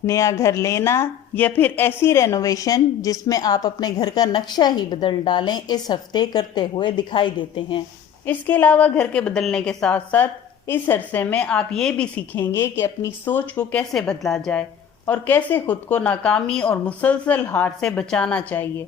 نیا گھر لینا یا پھر ایسی رینوویشن جس میں آپ اپنے گھر کا نقشہ ہی بدل ڈالیں اس ہفتے کرتے ہوئے دکھائی دیتے ہیں۔ اس کے علاوہ گھر کے بدلنے کے ساتھ ساتھ اس عرصے میں آپ یہ بھی سیکھیں گے کہ اپنی سوچ کو کیسے بدلا جائے اور کیسے خود کو ناکامی اور مسلسل ہار سے بچانا چاہیے۔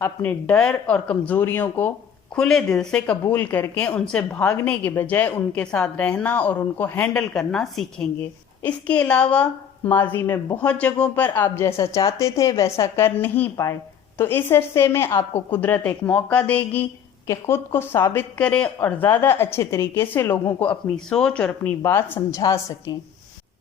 اپنے ڈر اور کمزوریوں کو کھلے دل سے قبول کر کے ان سے بھاگنے کے بجائے ان کے ساتھ رہنا اور ان کو ہینڈل کرنا سیکھیں گے۔ اس کے علاوہ ماضی میں بہت جگہوں پر آپ جیسا چاہتے تھے ویسا کر نہیں پائے، تو اس عرصے میں آپ کو قدرت ایک موقع دے گی کہ خود کو ثابت کرے اور زیادہ اچھے طریقے سے لوگوں کو اپنی سوچ اور اپنی بات سمجھا سکیں۔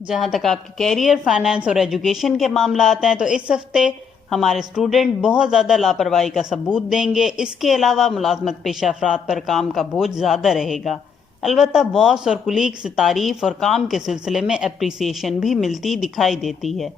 جہاں تک آپ کے کیریئر، فائنانس اور ایجوکیشن کے معاملات ہیں تو اس ہفتے ہمارے اسٹوڈنٹ بہت زیادہ لاپرواہی کا ثبوت دیں گے۔ اس کے علاوہ ملازمت پیشہ افراد پر کام کا بوجھ زیادہ رہے گا، البتہ باس اور کولیگ سے تعریف اور کام کے سلسلے میں اپریسیشن بھی ملتی دکھائی دیتی ہے۔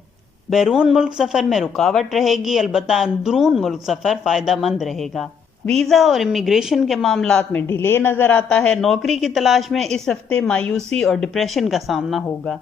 بیرون ملک سفر میں رکاوٹ رہے گی، البتہ اندرون ملک سفر فائدہ مند رہے گا۔ ویزا اور امیگریشن کے معاملات میں ڈیلے نظر آتا ہے۔ نوکری کی تلاش میں اس ہفتے مایوسی اور ڈپریشن کا سامنا ہوگا۔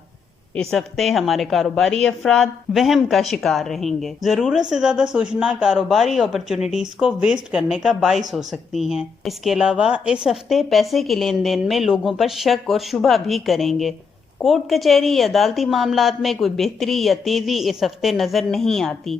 اس ہفتے ہمارے کاروباری افراد وہم کا شکار رہیں گے۔ ضرورت سے زیادہ سوچنا کاروباری اپرچونٹیز کو ویسٹ کرنے کا باعث ہو سکتی ہیں۔ اس کے علاوہ اس ہفتے پیسے کے لین دین میں لوگوں پر شک اور شبہ بھی کریں گے۔ کورٹ کچہری یا عدالتی معاملات میں کوئی بہتری یا تیزی اس ہفتے نظر نہیں آتی۔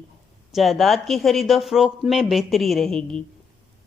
جائیداد کی خرید و فروخت میں بہتری رہے گی۔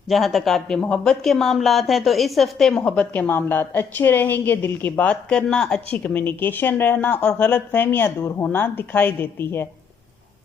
جہاں تک آپ کے محبت کے معاملات ہیں تو اس ہفتے محبت کے معاملات اچھے رہیں گے۔ دل کی بات کرنا، اچھی کمیونیکیشن رہنا اور غلط فہمیاں دور ہونا دکھائی دیتی ہے۔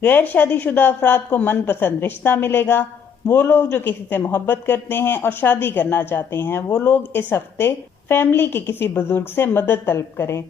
غیر شادی شدہ افراد کو من پسند رشتہ ملے گا۔ وہ لوگ جو کسی سے محبت کرتے ہیں اور شادی کرنا چاہتے ہیں وہ لوگ اس ہفتے فیملی کے کسی بزرگ سے مدد طلب کریں۔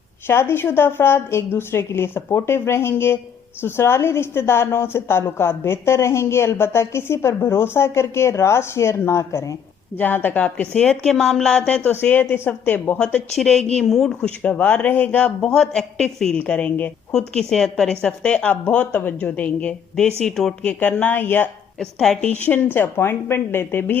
شادی شدہ افراد ایک دوسرے کے لیے سپورٹیو رہیں گے۔ سسرالی رشتہ داروں سے تعلقات بہتر رہیں گے، البتہ کسی پر بھروسہ کر کے راز شیئر نہ کریں۔ جہاں تک آپ کے صحت کے معاملات ہیں تو صحت اس ہفتے بہت اچھی رہے گی، موڈ خوشگوار رہے گا، بہت ایکٹیو فیل کریں گے۔ خود کی صحت پر اس ہفتے آپ بہت توجہ دیں گے۔ دیسی ٹوٹکے کرنا یا اسٹیٹیشین سے اپوائنٹمنٹ لیتے بھی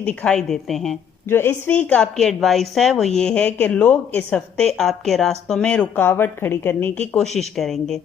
دکھائی دیتے ہیں۔ جو اس ویک آپ کی ایڈوائس ہے وہ یہ ہے کہ لوگ اس ہفتے آپ کے راستوں میں رکاوٹ کھڑی کرنے کی کوشش کریں گے۔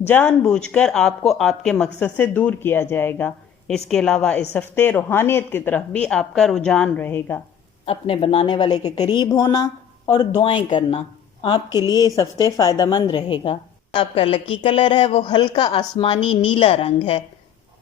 جان بوجھ کر آپ کو آپ کے مقصد سے دور کیا جائے گا۔ اس کے علاوہ اس ہفتے روحانیت کی طرف بھی آپ کا رجحان رہے گا۔ اپنے بنانے والے کے قریب ہونا اور دعائیں کرنا آپ کے لیے اس ہفتے فائدہ مند رہے گا۔ آپ کا لکی کلر ہے وہ ہلکا آسمانی نیلا رنگ ہے۔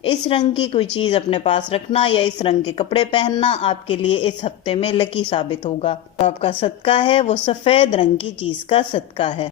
اس رنگ کی کوئی چیز اپنے پاس رکھنا یا اس رنگ کے کپڑے پہننا آپ کے لیے اس ہفتے میں لکی ثابت ہوگا۔ آپ کا صدقہ ہے وہ سفید رنگ کی چیز کا صدقہ ہے۔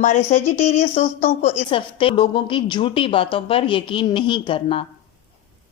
ہمارے سیجیٹیریس دوستوں کو اس ہفتے لوگوں کی جھوٹی باتوں پر یقین نہیں کرنا.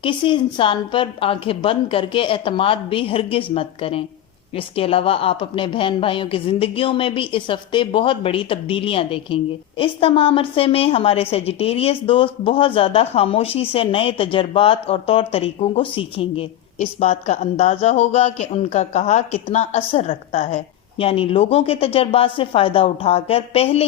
کسی انسان پر آنکھیں بند کر کے اعتماد بھی ہرگز مت کریں. اس کے علاوہ آپ اپنے بہن بھائیوں کی زندگیوں میں بھی اس ہفتے بہت بڑی تبدیلیاں دیکھیں گے. اس تمام عرصے میں ہمارے سیجیٹیریس دوست بہت زیادہ خاموشی سے نئے تجربات اور طور طریقوں کو سیکھیں گے. اس بات کا اندازہ ہوگا کہ ان کا کہا کتنا اثر رکھتا ہے، یعنی لوگوں کے تجربات سے فائدہ اٹھا کر پہلے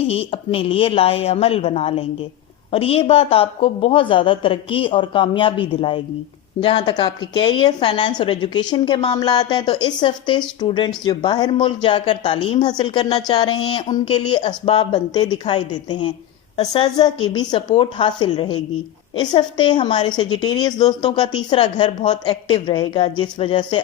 ہی اپنے لیے لائے عمل بنا لیں گے، اور یہ بات آپ کو بہت زیادہ ترقی اور کامیابی دلائے گی. جہاں تک آپ کی کیریئر، فائنانس اور ایجوکیشن کے معاملات ہیں تو اس ہفتے اسٹوڈنٹس جو باہر ملک جا کر تعلیم حاصل کرنا چاہ رہے ہیں ان کے لیے اسباب بنتے دکھائی دیتے ہیں. اساتذہ کی بھی سپورٹ حاصل رہے گی. اس ہفتے ہمارے سیجیٹیریس دوستوں کا تیسرا گھر بہت ایکٹیو رہے گا، جس وجہ سے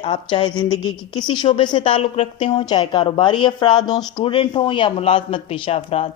آپ چاہے زندگی کی کسی شعبے سے تعلق رکھتے ہوں، چاہے کاروباری افراد ہوں، اسٹوڈنٹ ہوں یا ملازمت پیشہ افراد،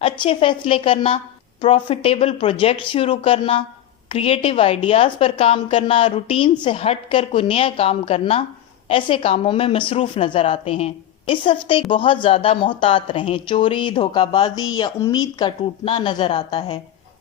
اچھے فیصلے کرنا، پروفیٹیبل پروجیکٹ شروع کرنا، کریٹیو آئیڈیاز پر کام کرنا، روٹین سے ہٹ کر کوئی نیا کام کرنا، ایسے کاموں میں مصروف نظر آتے ہیں. اس ہفتے بہت زیادہ محتاط رہیں. چوری، دھوکہ بازی یا امید کا ٹوٹنا نظر آتا ہے.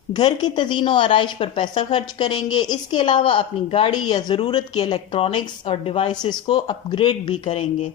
گھر کی تزئین و آرائش پر پیسہ خرچ کریں گے. اس کے علاوہ اپنی گاڑی یا ضرورت کے الیکٹرانکس اور ڈیوائسز کو اپ گریڈ بھی کریں گے.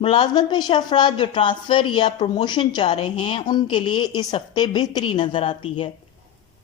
ملازمت پیشہ افراد جو ٹرانسفر یا پروموشن چاہ رہے ہیں ان کے لیے اس ہفتے بہتری نظر آتی ہے.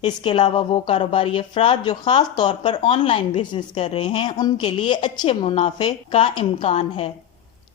اس کے علاوہ وہ کاروباری افراد جو خاص طور پر آن لائن بزنس کر رہے ہیں ان کے لیے اچھے منافع کا امکان ہے.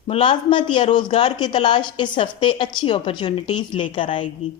ملازمت یا روزگار کی تلاش اس ہفتے اچھی اپرچونٹیز لے کر آئے گی.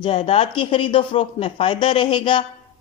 جائیداد کی خرید و فروخت میں فائدہ رہے گا.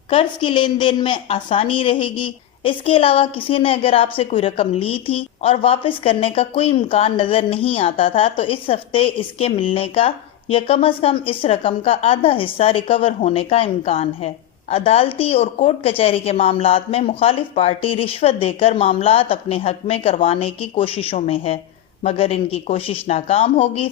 قرض کی لین دین میں آسانی رہے گی. اس کے علاوہ کسی نے اگر آپ سے کوئی رقم لی تھی اور واپس کرنے کا کوئی امکان نظر نہیں آتا تھا تو اس ہفتے اس کے ملنے کا یا کم از کم اس رقم کا آدھا حصہ ریکور ہونے کا امکان ہے. عدالتی اور کورٹ کچہری کے معاملات میں مخالف پارٹی رشوت دے کر معاملات اپنے حق میں کروانے کی کوششوں میں ہے، مگر ان کی کوشش ناکام ہوگی.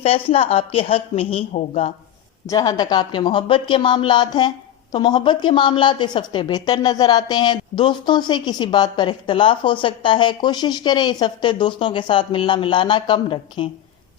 فیصلہ آپ کے حق میں ہی ہوگا. جہاں تک آپ کے محبت کے معاملات ہیں تو محبت کے معاملات اس ہفتے بہتر نظر آتے ہیں. دوستوں سے کسی بات پر اختلاف ہو سکتا ہے. کوشش کریں اس ہفتے دوستوں کے ساتھ ملنا ملانا کم رکھیں.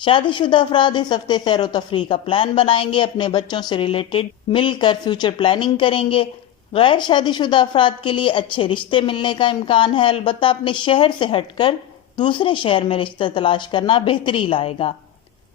شادی شدہ افراد اس ہفتے سیر و تفریح کا پلان بنائیں گے. اپنے بچوں سے ریلیٹڈ مل کر فیوچر پلاننگ کریں گے. غیر شادی شدہ افراد کے لیے اچھے رشتے ملنے کا امکان ہے. البتہ اپنے شہر سے ہٹ کر دوسرے شہر میں رشتہ تلاش کرنا بہتری لائے گا.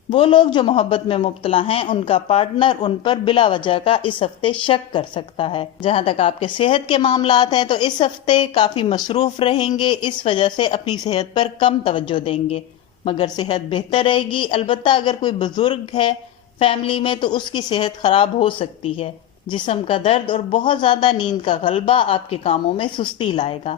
وہ لوگ جو محبت میں مبتلا ہیں ان کا پارٹنر ان پر بلا وجہ کا اس ہفتے شک کر سکتا ہے. جہاں تک آپ کے صحت کے معاملات ہیں تو اس ہفتے کافی مصروف رہیں گے. اس وجہ سے اپنی صحت پر کم توجہ دیں گے، مگر صحت بہتر رہے گی. البتہ اگر کوئی بزرگ ہے فیملی میں تو اس کی صحت خراب ہو سکتی ہے. جسم کا درد اور بہت زیادہ نیند کا غلبہ آپ کے کاموں میں سستی لائے گا.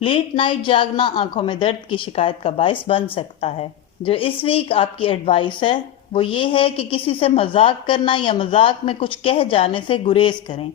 لیٹ نائٹ جاگنا آنکھوں میں درد کی شکایت کا باعث بن سکتا ہے. جو اس ویک آپ کی ایڈوائس ہے وہ یہ ہے کہ کسی سے مذاق کرنا یا مذاق میں کچھ کہہ جانے سے گریز کریں.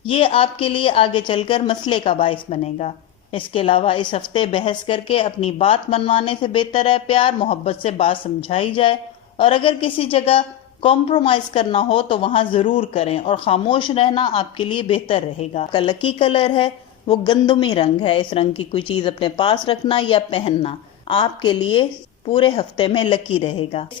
یہ آپ کے لیے آگے چل کر مسئلے کا باعث بنے گا. اس کے علاوہ اس ہفتے بحث کر کے اپنی بات منوانے سے بہتر ہے پیار محبت سے بات سمجھائی جائے، اور اگر کسی جگہ کمپرومائز کرنا ہو تو وہاں ضرور کریں، اور خاموش رہنا آپ کے لیے بہتر رہے گا. کا لکی کلر ہے وہ گندمی رنگ ہے. اس رنگ کی کوئی چیز اپنے پاس رکھنا یا پہننا آپ کے لیے پورے ہفتے میں لکی رہے گا. اس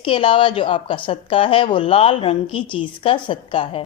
کے علاوہ جو آپ کا صدقہ ہے وہ لال رنگ کی چیز کا صدقہ ہے.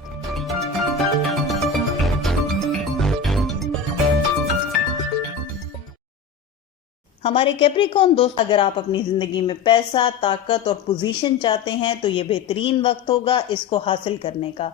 ہمارے کیپریکون دوست، اگر آپ اپنی زندگی میں پیسہ، طاقت اور پوزیشن چاہتے ہیں تو یہ بہترین وقت ہوگا اس کو حاصل کرنے کا،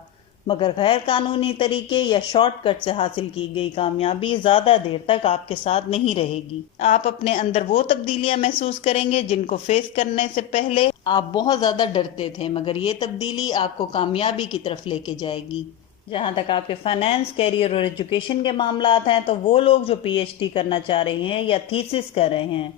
مگر غیر قانونی طریقے یا شارٹ کٹ سے حاصل کی گئی کامیابی زیادہ دیر تک آپ کے ساتھ نہیں رہے گی. آپ اپنے اندر وہ تبدیلیاں محسوس کریں گے جن کو فیس کرنے سے پہلے آپ بہت زیادہ ڈرتے تھے، مگر یہ تبدیلی آپ کو کامیابی کی طرف لے کے جائے گی. جہاں تک آپ کے فائنانس، کیریئر اور ایجوکیشن کے معاملات ہیں تو وہ لوگ جو پی ایچ ڈی کرنا چاہ رہے ہیں یا تھیسس کر رہے ہیں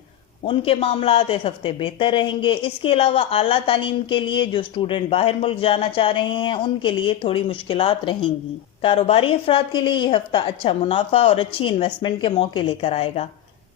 ان کے معاملات اس ہفتے بہتر رہیں گے. اس کے علاوہ اعلیٰ تعلیم کے لیے جو اسٹوڈنٹ باہر ملک جانا چاہ رہے ہیں ان کے لیے تھوڑی مشکلات رہیں گی. کاروباری افراد کے لیے یہ ہفتہ اچھا منافع اور اچھی انویسٹمنٹ کے موقع لے کر آئے گا.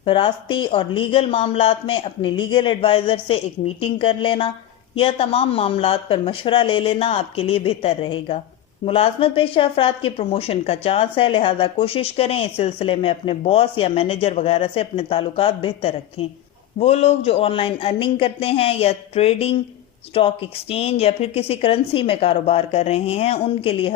وراثتی اور لیگل معاملات میں اپنے لیگل ایڈوائزر سے ایک میٹنگ کر لینا یا تمام معاملات پر مشورہ لے لینا آپ کے لیے بہتر رہے گا. ملازمت پیشہ افراد کی پروموشن کا چانس ہے، لہذا کوشش کریں اس سلسلے میں اپنے باس یا مینیجر وغیرہ سے اپنے تعلقات بہتر رکھیں. وہ لوگ جو آن لائن ارننگ کرتے ہیں یا ٹریڈنگ اسٹاک ایکسچینج یا پھر کسی کرنسی میں کاروبار کر رہے ہیں ان کے لیے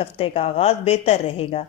ہفتے کا آغاز بہتر رہے گا۔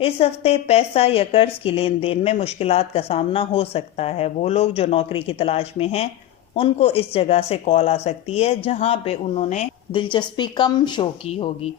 اس ہفتے پیسہ یا قرض کی لین دین میں مشکلات کا سامنا ہو سکتا ہے۔ وہ لوگ جو نوکری کی تلاش میں ہیں ان کو اس جگہ سے کال آ سکتی ہے جہاں پہ انہوں نے دلچسپی کم شو کی ہوگی۔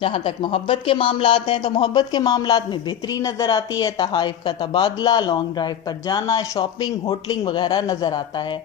جہاں تک محبت کے معاملات ہیں تو محبت کے معاملات میں بہتری نظر آتی ہے۔ تحائف کا تبادلہ، لانگ ڈرائیو پر جانا، شاپنگ، ہوٹلنگ وغیرہ نظر آتا ہے۔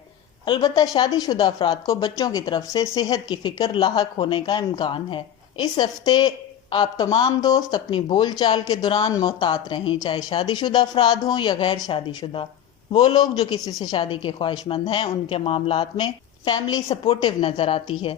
البتہ شادی شدہ افراد کو بچوں کی طرف سے صحت کی فکر لاحق ہونے کا امکان ہے۔ اس ہفتے آپ تمام دوست اپنی بول چال کے دوران محتاط رہیں، چاہے شادی شدہ افراد ہوں یا غیر شادی شدہ۔ وہ لوگ جو کسی سے شادی کے خواہش مند ہیں ان کے معاملات میں فیملی سپورٹیو نظر آتی ہے۔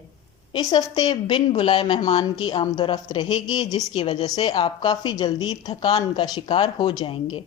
اس ہفتے بن بلائے مہمان کی آمد و رفت رہے گی جس کی وجہ سے آپ کافی جلدی تھکان کا شکار ہو جائیں گے۔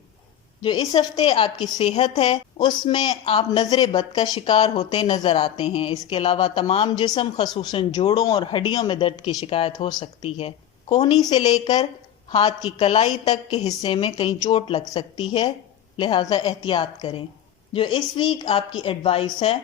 جو اس ہفتے آپ کی صحت ہے اس میں آپ نظر بد کا شکار ہوتے نظر آتے ہیں۔ اس کے علاوہ تمام جسم خصوصاً جوڑوں اور ہڈیوں میں درد کی شکایت ہو سکتی ہے۔ کوہنی سے لے کر ہاتھ کی کلائی تک کے حصے میں کہیں چوٹ لگ سکتی ہے، لہٰذا احتیاط کریں۔ جو اس ویک آپ کی ایڈوائس ہے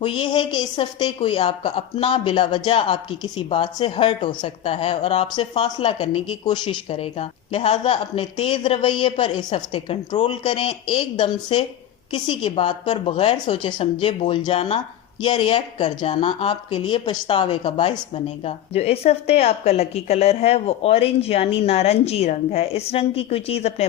وہ یہ ہے کہ اس ہفتے کوئی آپ کا اپنا بلا وجہ آپ کی کسی بات سے ہرٹ ہو سکتا ہے اور آپ سے فاصلہ کرنے کی کوشش کرے گا، لہٰذا اپنے تیز رویے پر اس ہفتے کنٹرول کریں۔ ایک دم سے کسی کی بات پر بغیر سوچے سمجھے بول جانا یا ریئیکٹ کر جانا آپ کے لیے پچھتاوے کا باعث بنے گا۔ جو اس ہفتے آپ کا لکی کلر ہے وہ اورنج یعنی نارنجی رنگ ہے۔ اس رنگ کی کوئی چیز اپنے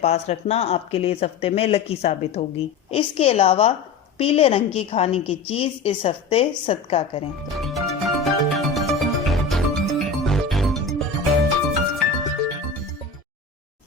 پاس رکھنا آپ کے لیے اس ہفتے میں لکی ثابت ہوگی۔ اس کے علاوہ پیلے رنگ کی کھانے کی چیز اس ہفتے صدقہ کریں۔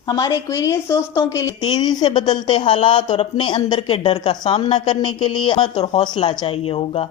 ہمارے ایکویرئس دوستوں کے لیے تیزی سے بدلتے حالات اور اپنے اندر کے ڈر کا سامنا کرنے کے لیے ہمت اور حوصلہ چاہیے ہوگا،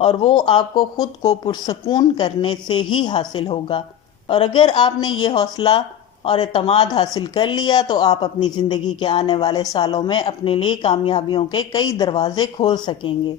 اور وہ آپ کو خود کو پرسکون کرنے سے ہی حاصل ہوگا۔ اور اگر آپ نے یہ حوصلہ اور اعتماد حاصل کر لیا تو آپ اپنی زندگی کے آنے والے سالوں میں اپنے لیے کامیابیوں کے کئی دروازے کھول سکیں گے۔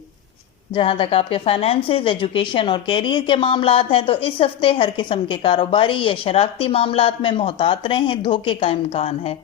جہاں تک آپ کے فائنینسز، ایجوکیشن اور کیریئر کے معاملات ہیں تو اس ہفتے ہر قسم کے کاروباری یا شراکتی معاملات میں محتاط رہیں، دھوکے کا امکان ہے۔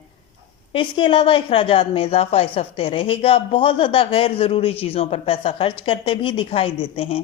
اس کے علاوہ اخراجات میں اضافہ اس ہفتے رہے گا۔ بہت زیادہ غیر ضروری چیزوں پر پیسہ خرچ کرتے بھی دکھائی دیتے ہیں۔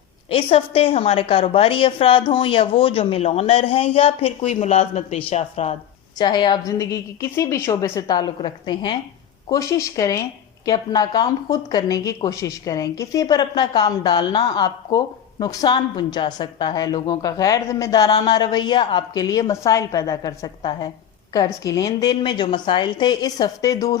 اس ہفتے ہمارے کاروباری افراد ہوں یا وہ جو مل آنر ہیں یا پھر کوئی ملازمت پیشہ افراد، چاہے آپ زندگی کی کسی بھی شعبے سے تعلق رکھتے ہیں، کوشش کریں کہ اپنا کام خود کرنے کی کوشش کریں۔ کسی پر اپنا کام ڈالنا آپ کو نقصان پہنچا سکتا ہے۔ لوگوں کا غیر ذمہ دارانہ رویہ آپ کے لیے مسائل پیدا کر سکتا ہے۔ قرض کی لین دین میں جو مسائل تھے اس ہفتے دور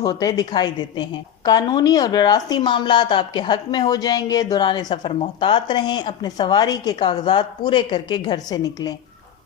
ہوتے دکھائی دیتے ہیں۔ قانونی اور وراثتی معاملات آپ کے حق میں ہو جائیں گے۔ دوران سفر محتاط رہیں، اپنے سواری کے کاغذات پورے کر کے گھر سے نکلیں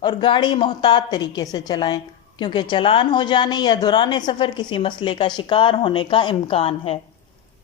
اور گاڑی محتاط طریقے سے چلائیں، کیونکہ چلان ہو جانے یا دوران سفر کسی مسئلے کا شکار ہونے کا امکان ہے۔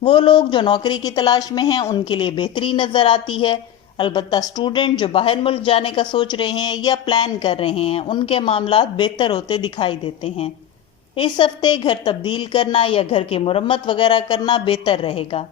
وہ لوگ جو نوکری کی تلاش میں ہیں ان کے لیے بہتری نظر آتی ہے، البتہ اسٹوڈنٹ جو باہر ملک جانے کا سوچ رہے ہیں یا پلان کر رہے ہیں ان کے معاملات بہتر ہوتے دکھائی دیتے ہیں۔ اس ہفتے گھر تبدیل کرنا یا گھر کی مرمت وغیرہ کرنا بہتر رہے گا۔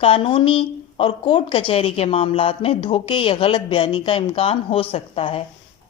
قانونی اور کورٹ کچہری کے معاملات میں دھوکے یا غلط بیانی کا امکان ہو سکتا ہے۔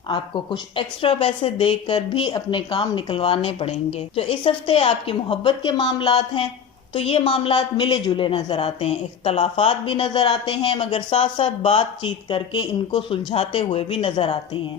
آپ کو کچھ ایکسٹرا پیسے دے کر بھی اپنے کام نکلوانے پڑیں گے۔ جو اس ہفتے آپ کی محبت کے معاملات ہیں تو یہ معاملات ملے جلے نظر آتے ہیں، اختلافات بھی نظر آتے ہیں مگر ساتھ ساتھ بات چیت کر کے ان کو سلجھاتے ہوئے بھی نظر آتے ہیں۔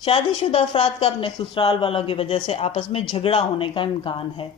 شادی شدہ افراد کا اپنے سسرال والوں کی وجہ سے آپس میں جھگڑا ہونے کا امکان ہے۔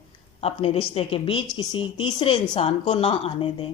اپنے رشتے کے بیچ کسی تیسرے انسان کو نہ آنے دیں۔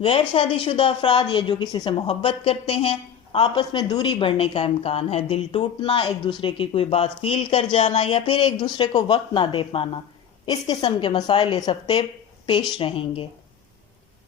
غیر شادی شدہ افراد یا جو کسی سے محبت کرتے ہیں آپس میں دوری بڑھنے کا امکان ہے۔ دل ٹوٹنا، ایک دوسرے کی کوئی بات فیل کر جانا یا پھر ایک دوسرے کو وقت نہ دے پانا، اس قسم کے مسائل اس ہفتے پیش رہیں گے۔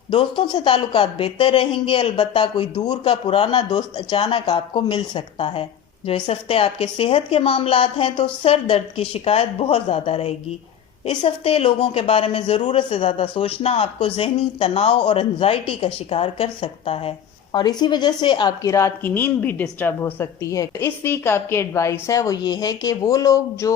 دوستوں سے تعلقات بہتر رہیں گے، البتہ کوئی دور کا پرانا دوست اچانک آپ کو مل سکتا ہے۔ جو اس ہفتے آپ کے صحت کے معاملات ہیں تو سر درد کی شکایت بہت زیادہ رہے گی۔ اس ہفتے لوگوں کے بارے میں ضرورت سے زیادہ سوچنا آپ کو ذہنی تناؤ اور انزائٹی کا شکار کر سکتا ہے، اور اسی وجہ سے آپ کی رات کی نیند بھی ڈسٹرب ہو سکتی ہے۔ اس ویک آپ کی ایڈوائس ہے وہ یہ ہے کہ وہ لوگ جو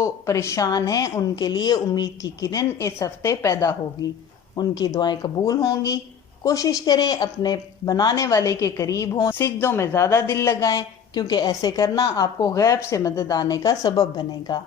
پریشان ہیں ان کے لیے امید کی کرن اس ہفتے پیدا ہوگی، ان کی دعائیں قبول ہوں گی۔ کوشش کریں اپنے بنانے والے کے قریب ہوں، سجدوں میں زیادہ دل لگائیں کیونکہ ایسے کرنا آپ کو غیب سے مدد آنے کا سبب بنے گا۔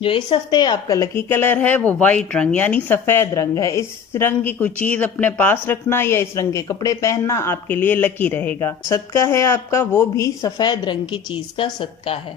جو اس ہفتے آپ کا لکی کلر ہے وہ وائٹ رنگ یعنی سفید رنگ ہے. اس رنگ کی کوئی چیز اپنے پاس رکھنا یا اس رنگ کے کپڑے پہننا آپ کے لیے لکی رہے گا. صدقہ ہے آپ کا وہ بھی سفید رنگ کی چیز کا صدقہ ہے.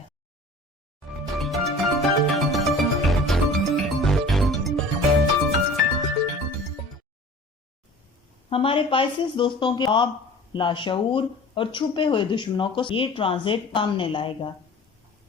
ہمارے پائسس دوستوں کے خواب، لاشعور اور چھپے ہوئے دشمنوں کو یہ ٹرانزٹ سامنے لائے گا.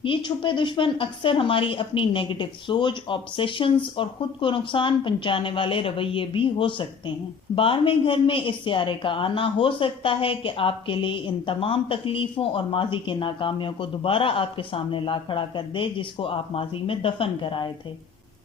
یہ چھپے دشمن اکثر ہماری اپنی نیگیٹو سوچ، آبسیشنز اور خود کو نقصان پہنچانے والے رویے بھی ہو سکتے ہیں. 12ویں گھر میں اس سیارے کا آنا ہو سکتا ہے کہ آپ کے لیے ان تمام تکلیفوں اور ماضی کے ناکامیوں کو دوبارہ آپ کے سامنے لا کھڑا کر دے جس کو آپ ماضی میں دفن کرائے تھے.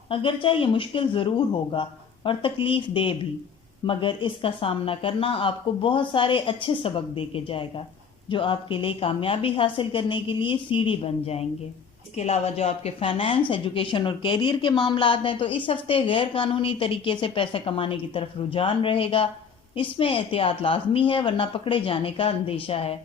اگرچہ یہ مشکل ضرور ہوگا اور تکلیف دے بھی، مگر اس کا سامنا کرنا آپ کو بہت سارے اچھے سبق دے کے جائے گا جو آپ کے لیے کامیابی حاصل کرنے کے لیے سیڑھی بن جائیں گے. اس کے علاوہ جو آپ کے فائنانس، ایجوکیشن اور کیریئر کے معاملات ہیں تو اس ہفتے غیر قانونی طریقے سے پیسے کمانے کی طرف رجحان رہے گا. اس میں احتیاط لازمی ہے ورنہ پکڑے جانے کا اندیشہ ہے.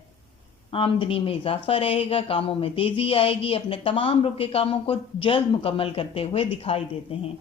آمدنی میں اضافہ رہے گا، کاموں میں تیزی آئے گی، اپنے تمام رکے کاموں کو جلد مکمل کرتے ہوئے دکھائی دیتے ہیں.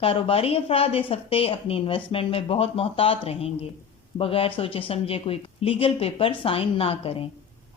کاروباری افراد اس ہفتے اپنی انویسٹمنٹ میں بہت محتاط رہیں گے. بغیر سوچے سمجھے کوئی لیگل پیپر سائن نہ کریں.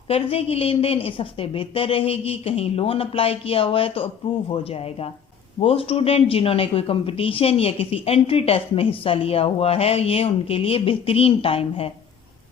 قرضے کی لین دین اس ہفتے بہتر رہے گی. کہیں لون اپلائی کیا ہوا ہے تو اپروو ہو جائے گا. وہ اسٹوڈنٹ جنہوں نے کوئی کمپٹیشن یا کسی انٹری ٹیسٹ میں حصہ لیا ہوا ہے یہ ان کے لیے بہترین ٹائم ہے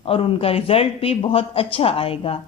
اور ان کا رزلٹ بھی بہت اچھا آئے گا.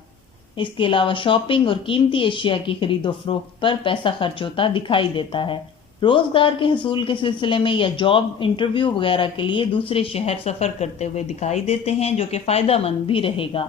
اس کے علاوہ شاپنگ اور قیمتی اشیاء کی خرید و فروخت پر پیسہ خرچ ہوتا دکھائی دیتا ہے. روزگار کے حصول کے سلسلے میں یا جاب انٹرویو وغیرہ کے لیے دوسرے شہر سفر کرتے ہوئے دکھائی دیتے ہیں جو کہ فائدہ مند بھی رہے گا.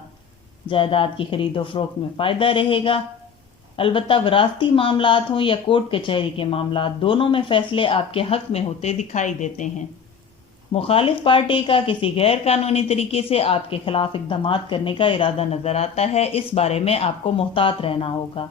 جائیداد کی خرید و فروخت میں فائدہ رہے گا. البتہ وراثتی معاملات ہوں یا کورٹ کچہری کے معاملات دونوں میں فیصلے آپ کے حق میں ہوتے دکھائی دیتے ہیں. مخالف پارٹی کا کسی غیر قانونی طریقے سے آپ کے خلاف اقدامات کرنے کا ارادہ نظر آتا ہے. اس بارے میں آپ کو محتاط رہنا ہوگا.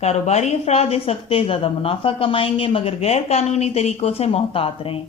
کاروباری افراد اس ہفتے زیادہ منافع کمائیں گے مگر غیر قانونی طریقوں سے محتاط رہیں.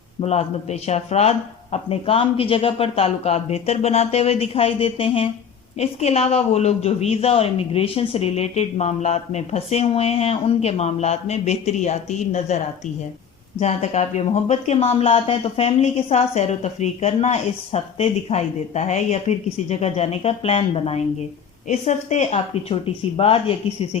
ملازمت پیشہ افراد اپنے کام کی جگہ پر تعلقات بہتر بناتے ہوئے دکھائی دیتے ہیں. اس کے علاوہ وہ لوگ جو ویزا اور امیگریشن سے ریلیٹڈ معاملات میں پھنسے ہوئے ہیں ان کے معاملات میں بہتری آتی نظر آتی ہے. جہاں تک آپ کے محبت کے معاملات ہیں تو فیملی کے ساتھ سیر و تفریح کرنا اس ہفتے دکھائی دیتا ہے یا پھر کسی جگہ جانے کا پلان بنائیں گے. اس ہفتے آپ کی چھوٹی سی بات یا کسی سے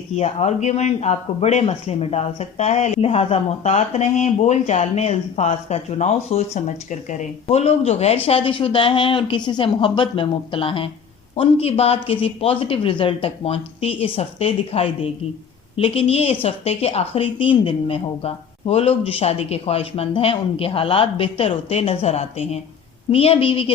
کیا آرگیومنٹ آپ کو بڑے مسئلے میں ڈال سکتا ہے، لہٰذا محتاط رہیں. بول چال میں الفاظ کا چناؤ سوچ سمجھ کر کریں. وہ لوگ جو غیر شادی شدہ ہیں اور کسی سے محبت میں مبتلا ہیں ان کی بات کسی پازیٹیو رزلٹ تک پہنچتی اس ہفتے دکھائی دے گی، لیکن یہ اس ہفتے کے آخری 3 دن میں ہوگا. وہ لوگ جو شادی کے خواہش مند ہیں ان کے حالات بہتر ہوتے نظر آتے ہیں. میاں بیوی کے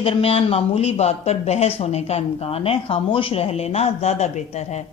درمیان معمولی بات پر بحث ہونے کا امکان ہے، خاموش رہ لینا زیادہ بہتر ہے.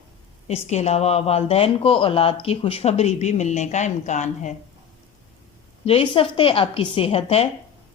اس کے علاوہ والدین کو اولاد کی خوشخبری بھی ملنے کا امکان ہے. جو اس ہفتے آپ کی صحت ہے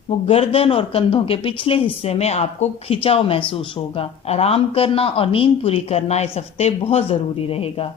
وہ گردن اور کندھوں کے پچھلے حصے میں آپ کو کھچاؤ محسوس ہوگا. آرام کرنا اور نیند پوری کرنا اس ہفتے بہت ضروری رہے گا.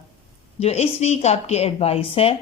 جو اس ویک آپ کی ایڈوائس ہے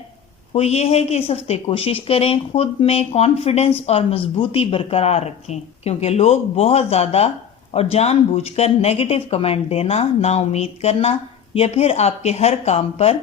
وہ یہ ہے کہ اس ہفتے کوشش کریں خود میں کانفیڈنس اور مضبوطی برقرار رکھیں کیونکہ لوگ بہت زیادہ اور جان بوجھ کر نیگیٹو کمنٹ دینا، نا امید کرنا یا پھر آپ کے ہر کام پر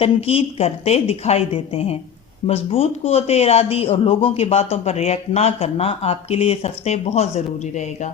تنقید کرتے دکھائی دیتے ہیں. مضبوط قوت ارادی اور لوگوں کی باتوں پر ریئیکٹ نہ کرنا آپ کے لیے اس ہفتے بہت ضروری رہے گا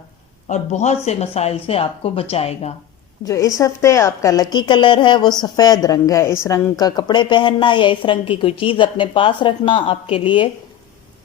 اور بہت سے مسائل سے آپ کو بچائے گا. جو اس ہفتے آپ کا لکی کلر ہے وہ سفید رنگ ہے. اس رنگ کا کپڑے پہننا یا اس رنگ کی کوئی چیز اپنے پاس رکھنا آپ کے لیے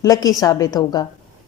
لکی ثابت ہوگا.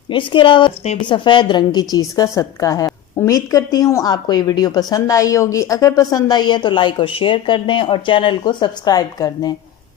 اس کے علاوہ سفید رنگ کی چیز کا صدقہ ہے. امید کرتی ہوں آپ کو یہ ویڈیو پسند آئی ہوگی. اگر پسند آئی ہے تو لائک اور شیئر کر دیں اور چینل کو سبسکرائب کر دیں.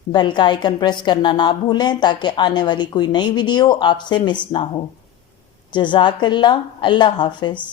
بیل کا آئیکن پریس کرنا نہ بھولیں تاکہ آنے والی کوئی نئی ویڈیو آپ سے مس نہ ہو. جزاک اللہ. اللہ حافظ.